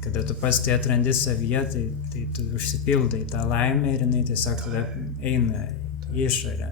kada tu pats tai atrandi savyje, tai tu užsipildai tą laimę ir jinai tiesiog tada eina į išorę.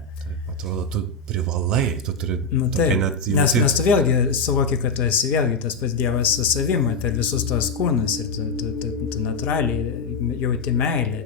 Atrodo, tu privalai, tu turi net jauti. Nes tu vėlgi suvoki, kad tu esi vėlgi tas pats Dievas su savimi, per visus tos kūnus ir tu natūraliai jauti meilę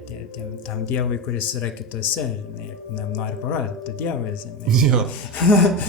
tam Dievui, kuris yra kitose, žinai, nori parodyti, tu Dievas, žinai. Jo,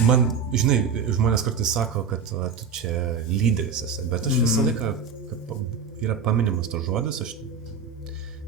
man, žinai, žmonės kartais sako, kad tu čia lyderis esi, bet aš visą laiką, kad yra paminimas to žodis, aš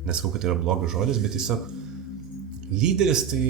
nesakau, kad tai yra blogas žodis, bet tiesiog lyderis tai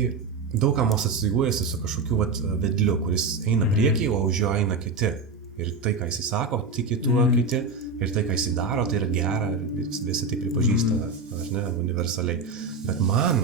daug kam asocijuojasi su kažkokiu vedliu, kuris eina priekį, o už jo eina kiti. Ir tai, ką jis sako, tiki tuo kiti, ir tai, ką jis daro, tai yra gera, visi tai pripažįsta, ar ne, universaliai. Bet man,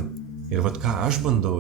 ir ką aš bandau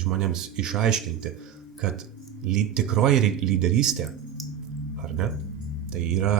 žmonėms išaiškinti, kad tikroji lyderystė, ar ne, tai yra,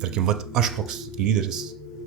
tarkim, aš koks lyderis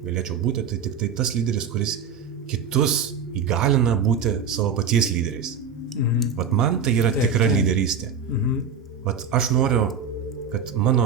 galėčiau būti, tai tik tai tas lyderis, kuris kitus įgalina būti savo paties lyderiais. Vat man tai yra tikra lyderystė. Vat aš noriu, kad mano,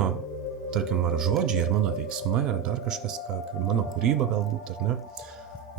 tarkim, ar žodžiai, ar mano veiksmai, ar dar kažkas, mano kūryba galbūt, ar ne,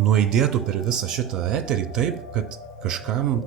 nuaidėtų per visą šitą eterį taip, kad kažkam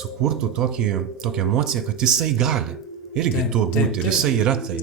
sukurtų tokią emociją, kad jisai gali irgi tuo būti, ir jisai yra tai.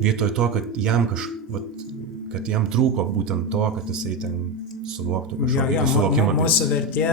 Vietoj to, kad jam trūko būtent to, kad jisai ten suvoktų kažkokį suvokimą. Mūsų vertė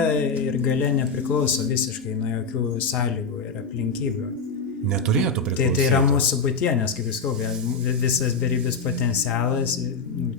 ir galia nepriklauso visiškai nuo jokių sąlygų ir aplinkybių. Neturėtų priklausyti. Tai yra mūsų būtie, nes, kaip jūs kalbate, visas beribis potencialas,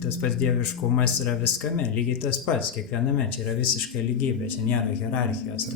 tas pats dieviškumas yra viskame, lygiai tas pats, kiekviename, čia yra visiška lygybė, čia nėra hierarchijos,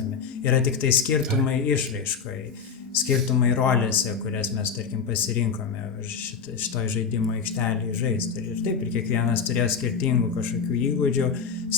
yra tik tai skirtumai išraiškoje. Skirtumai rolėse, kurias mes, tarkim, pasirinkome šitoj žaidimo aikštelėje žaisti. Ir taip, ir kiekvienas turėjo skirtingų kažkokių įgūdžių,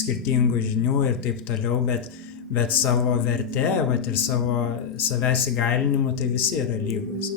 skirtingų žinių ir taip toliau, bet savo verte, ir savo savęs įgalinimu, tai visi yra lygus.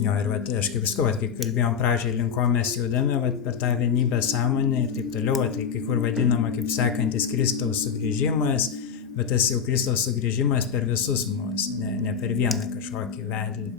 Jo, ir aš kaip sakau, kai kalbėjom pradžiai, link ko mes judame, per tą vienybę sąmonę ir taip toliau, tai kai kur vadinama kaip sekantis Kristaus sugrįžimas, bet tas jau Kristaus sugrįžimas per visus mus, ne per vieną kažkokį vedlį.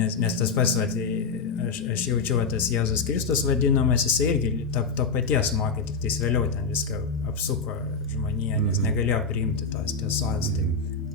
Nes tas pats, aš jaučiu, tas Jėzus Kristus vadinamas, jisai irgi to paties mokė, tik tais vėliau ten viską apsuko žmoniją, nes negalėjo priimti tos tiesos, taip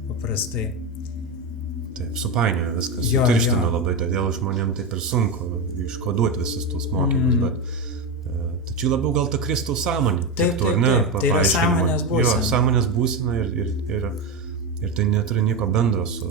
paprastai. Taip, supainiojo viskas, sutirštino labai, todėl žmonėm taip ir sunku iškoduoti visus tos mokymus, bet tačiau labiau gal ta Kristaus sąmonė. Taip, tai yra sąmonės būsena. Jo, sąmonės būsena ir Ir tai neturi nieko bendro su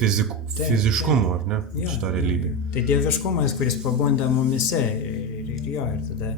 fiziškumu, ar ne, šitą realybę. Tai dieviškumas, kuris pabunda mumise ir tada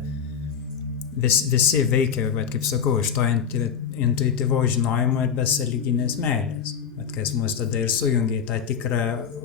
visi veikia, kaip sakau, iš to intuityvaus žinojimo ir besąlyginės meilės. Kas mus tada ir sujungia į tą tikrą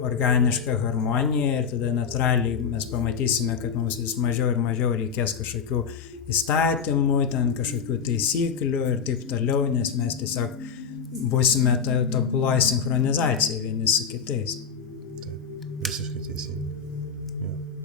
organišką harmoniją ir tada natūraliai mes pamatysime, kad mums vis mažiau ir mažiau reikės kažkokių įstatymų, ten kažkokių taisyklių ir taip toliau, nes mes tiesiog būsime tobuloj sinchronizacijai vieni su kitais. Taip, visiškai teisingai.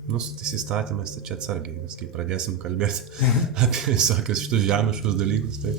Su tais įstatymais, tai čia atsargiai, nes kai pradėsim kalbėti apie visokius šitus žemiškus dalykus, tai...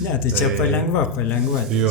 Ne, tai čia palengva.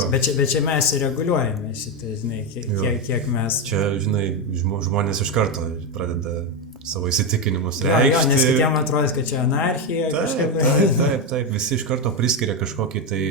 Bet čia mes reguliuojame šitą, žinai, kiek mes... Čia, žinai, žmonės iš karto pradeda savo įsitikinimus reikšti. Jo, nes kitiem atrodo, kad čia anarchija. Taip, visi iš karto priskiria kažkokį tai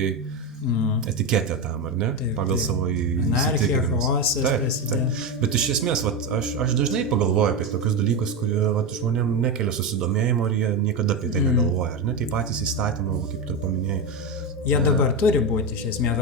etiketę tam, ar ne? Pagal savo įsitikinimus. Anarchija, chaosas. Taip. Bet iš esmės, aš dažnai pagalvoju apie tokius dalykus, kurie žmonėm nekelia susidomėjimo ir jie niekada apie tai negalvoja, ar ne? Tai patys įstatymai, kaip tu paminėjai. Jie dabar turi būti, iš esmės,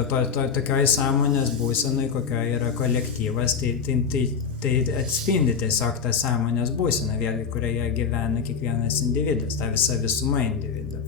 tokioj sąmonės būsenai, kokio yra kolektyvas, tai atspindi tiesiog tą sąmonės būseną, vėlgi, kurioje gyvena kiekvienas individas, ta visa visuma individų.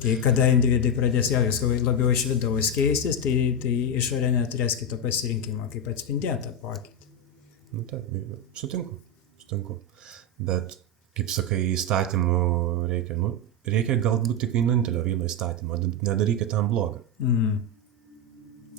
Tai kada individai pradės labiau iš vidaus keistis, tai išorė neturės kito pasirinkimo, kaip atspindėti tą pokytį. Taip, sutinku. Bet, kaip sakai, įstatymų reikia galbūt tik vienintelio vieno įstatymo, nedarykit tam blogą.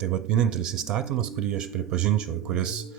Tai vienintelis įstatymas, kurį aš pripažinčiau, kuris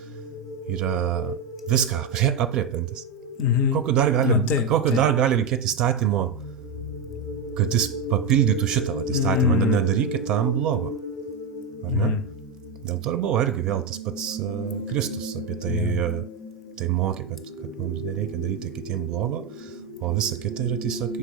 yra viską apriepiantis. Kokio dar gali reikėti įstatymo, kad jis papildytų šitą įstatymą, nedarykit tam blogo. Ar ne? Dėl to ir buvo irgi vėl tas pats Kristus apie tai mokė, kad mums nereikia daryti kitiem blogo, o visa kita yra tiesiog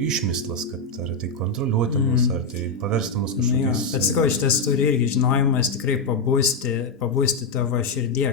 išmislas, kad ar tai kontroliuoti mus, ar tai paversti mus kažkokiais... Bet sakau, šitas turi irgi žinojimas tikrai pabusti tavo širdie,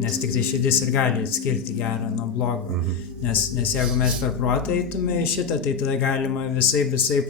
nes tik tai širdis ir gali atskirti gerą nuo blogo. Nes jeigu mes per protą eitume į šitą, tai tada galima visai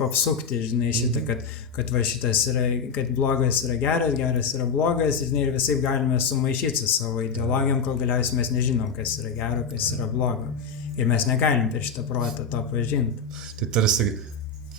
apsukti, žinai, šitą, kad šitas yra, kad blogas yra geras, geras yra blogas, žinai, ir visai galime sumaišyti su savo ideologijom, kol galiausiai mes nežinom, kas yra gero, kas yra blogo. Ir mes negalim per šitą protą to pažinti. Tai tarsi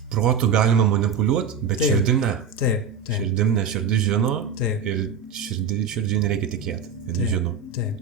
protų galima manipuliuoti, bet širdim ne. Taip. Širdim ne, širdis žino ir širdžiai nereikia tikėti. Ir žino. Taip.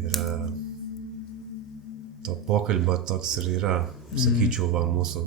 Ir to pokalbio toks ir yra, sakyčiau, mūsų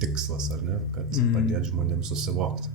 tikslas, ar ne? Kad padėti žmonėms susivokti.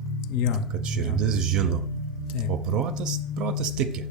Kad širdis žino. O protas tiki.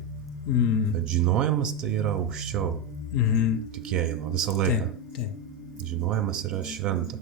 Bet žinojimas tai yra aukščiau tikėjimo visą laiką. Žinojimas yra šventa.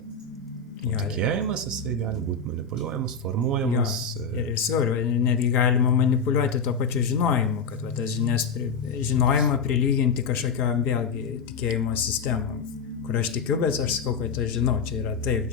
O tikėjimas, jisai gali būti manipuliuojamas, formuojamas. Ir netgi galima manipuliuoti to pačiu žinojimu, kad tas žinojimą prilyginti kažkokiam vėlgi tikėjimo sistemom, kur aš tikiu, bet aš sakau, kad aš žinau, čia yra taip.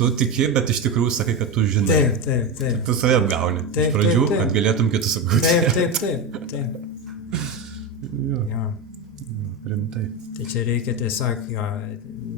Tu tiki, bet iš tikrųjų sakai, kad tu žinai. Taip. Tu save apgauni. Iš pradžių, kad galėtum kitus apgauti. Taip. Rimtai. Tai čia reikia tiesiog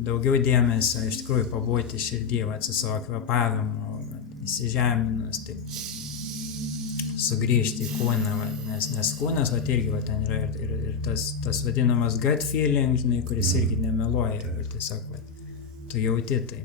daugiau dėmesio, iš tikrųjų pabūti širdį, su savo kvėpavimu, įsižeminus, taip sugrįžti į kūną, nes kūnas irgi ten yra ir tas vadinamas gut feeling, žinai, kuris irgi nemeluoja ir tiesiog tu jauti tai.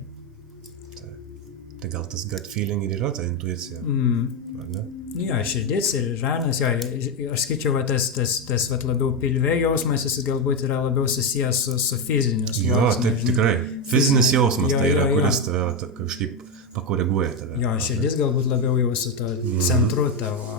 Tai gal tas gut feeling ir yra ta intuicija, ar ne? Širdis ir žarnas, aš skaičiau, tas labiau pilve jausmas, jis galbūt yra labiau susijęs su fiziniu sluoksniu. Taip, tikrai. Fizinis jausmas tai yra, kuris tave kažkaip pakoreguoja tave. Širdis galbūt labiau jau su to centru tavo.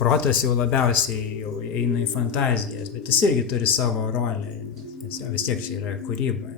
Protas jau labiausiai jau eina į fantazijas, bet jis irgi turi savo rolę, nes vis tiek čia yra kūryba,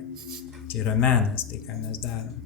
čia yra menas, tai ką mes darome.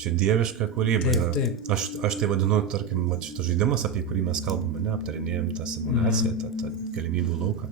Čia dieviška kūryba. Taip. Aš tai vadinu, tarkim, šitas žaidimas, apie kurį mes kalbame, aptarinėjom tą simuliaciją, tą galimybių lauką.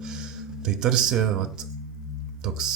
Tai tarsi toks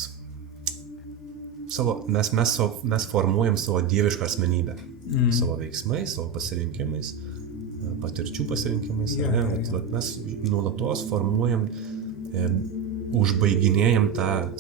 mes formuojam savo dievišką asmenybę, savo veiksmais, savo pasirinkimais, patirčių pasirinkimais. Mes nuolatos formuojam užbaiginėjam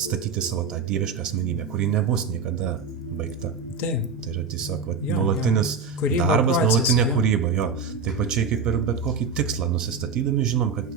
statyti savo tą dievišką asmenybę, kuri nebus niekada baigta. Taip. Tai yra tiesiog nuolatinis Kūryba, darbas, nuolatinė jo. kūryba. Jo. Taip pačiai kaip ir bet kokį tikslą nusistatydami, žinom, kad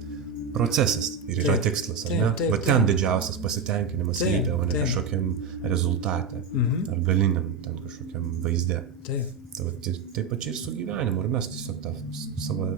procesas ir yra tikslas, ar ne? Va ten didžiausias pasitenkinimas lypia, o ne kažkokiam rezultate, ar galiniam ten kažkokiam vaizde. Taip pačiai ir su gyvenimu. Ir mes tiesiog tą savo,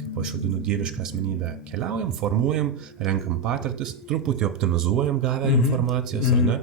kaip aš vadinu, dievišką asmenybę keliaujam, formuojam, renkam patirtis, truputį optimizuojam gavę informacijos, ar ne?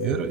Ir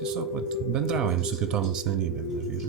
tiesiog bendraujam su kitom asmenybėm. Ir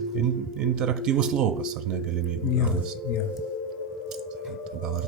interaktyvus laukas, ar ne, galimybė. Gal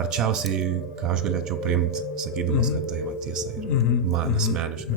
arčiausiai, ką aš galėčiau priimti, sakydamas, kad tai tiesa ir man asmeniškai.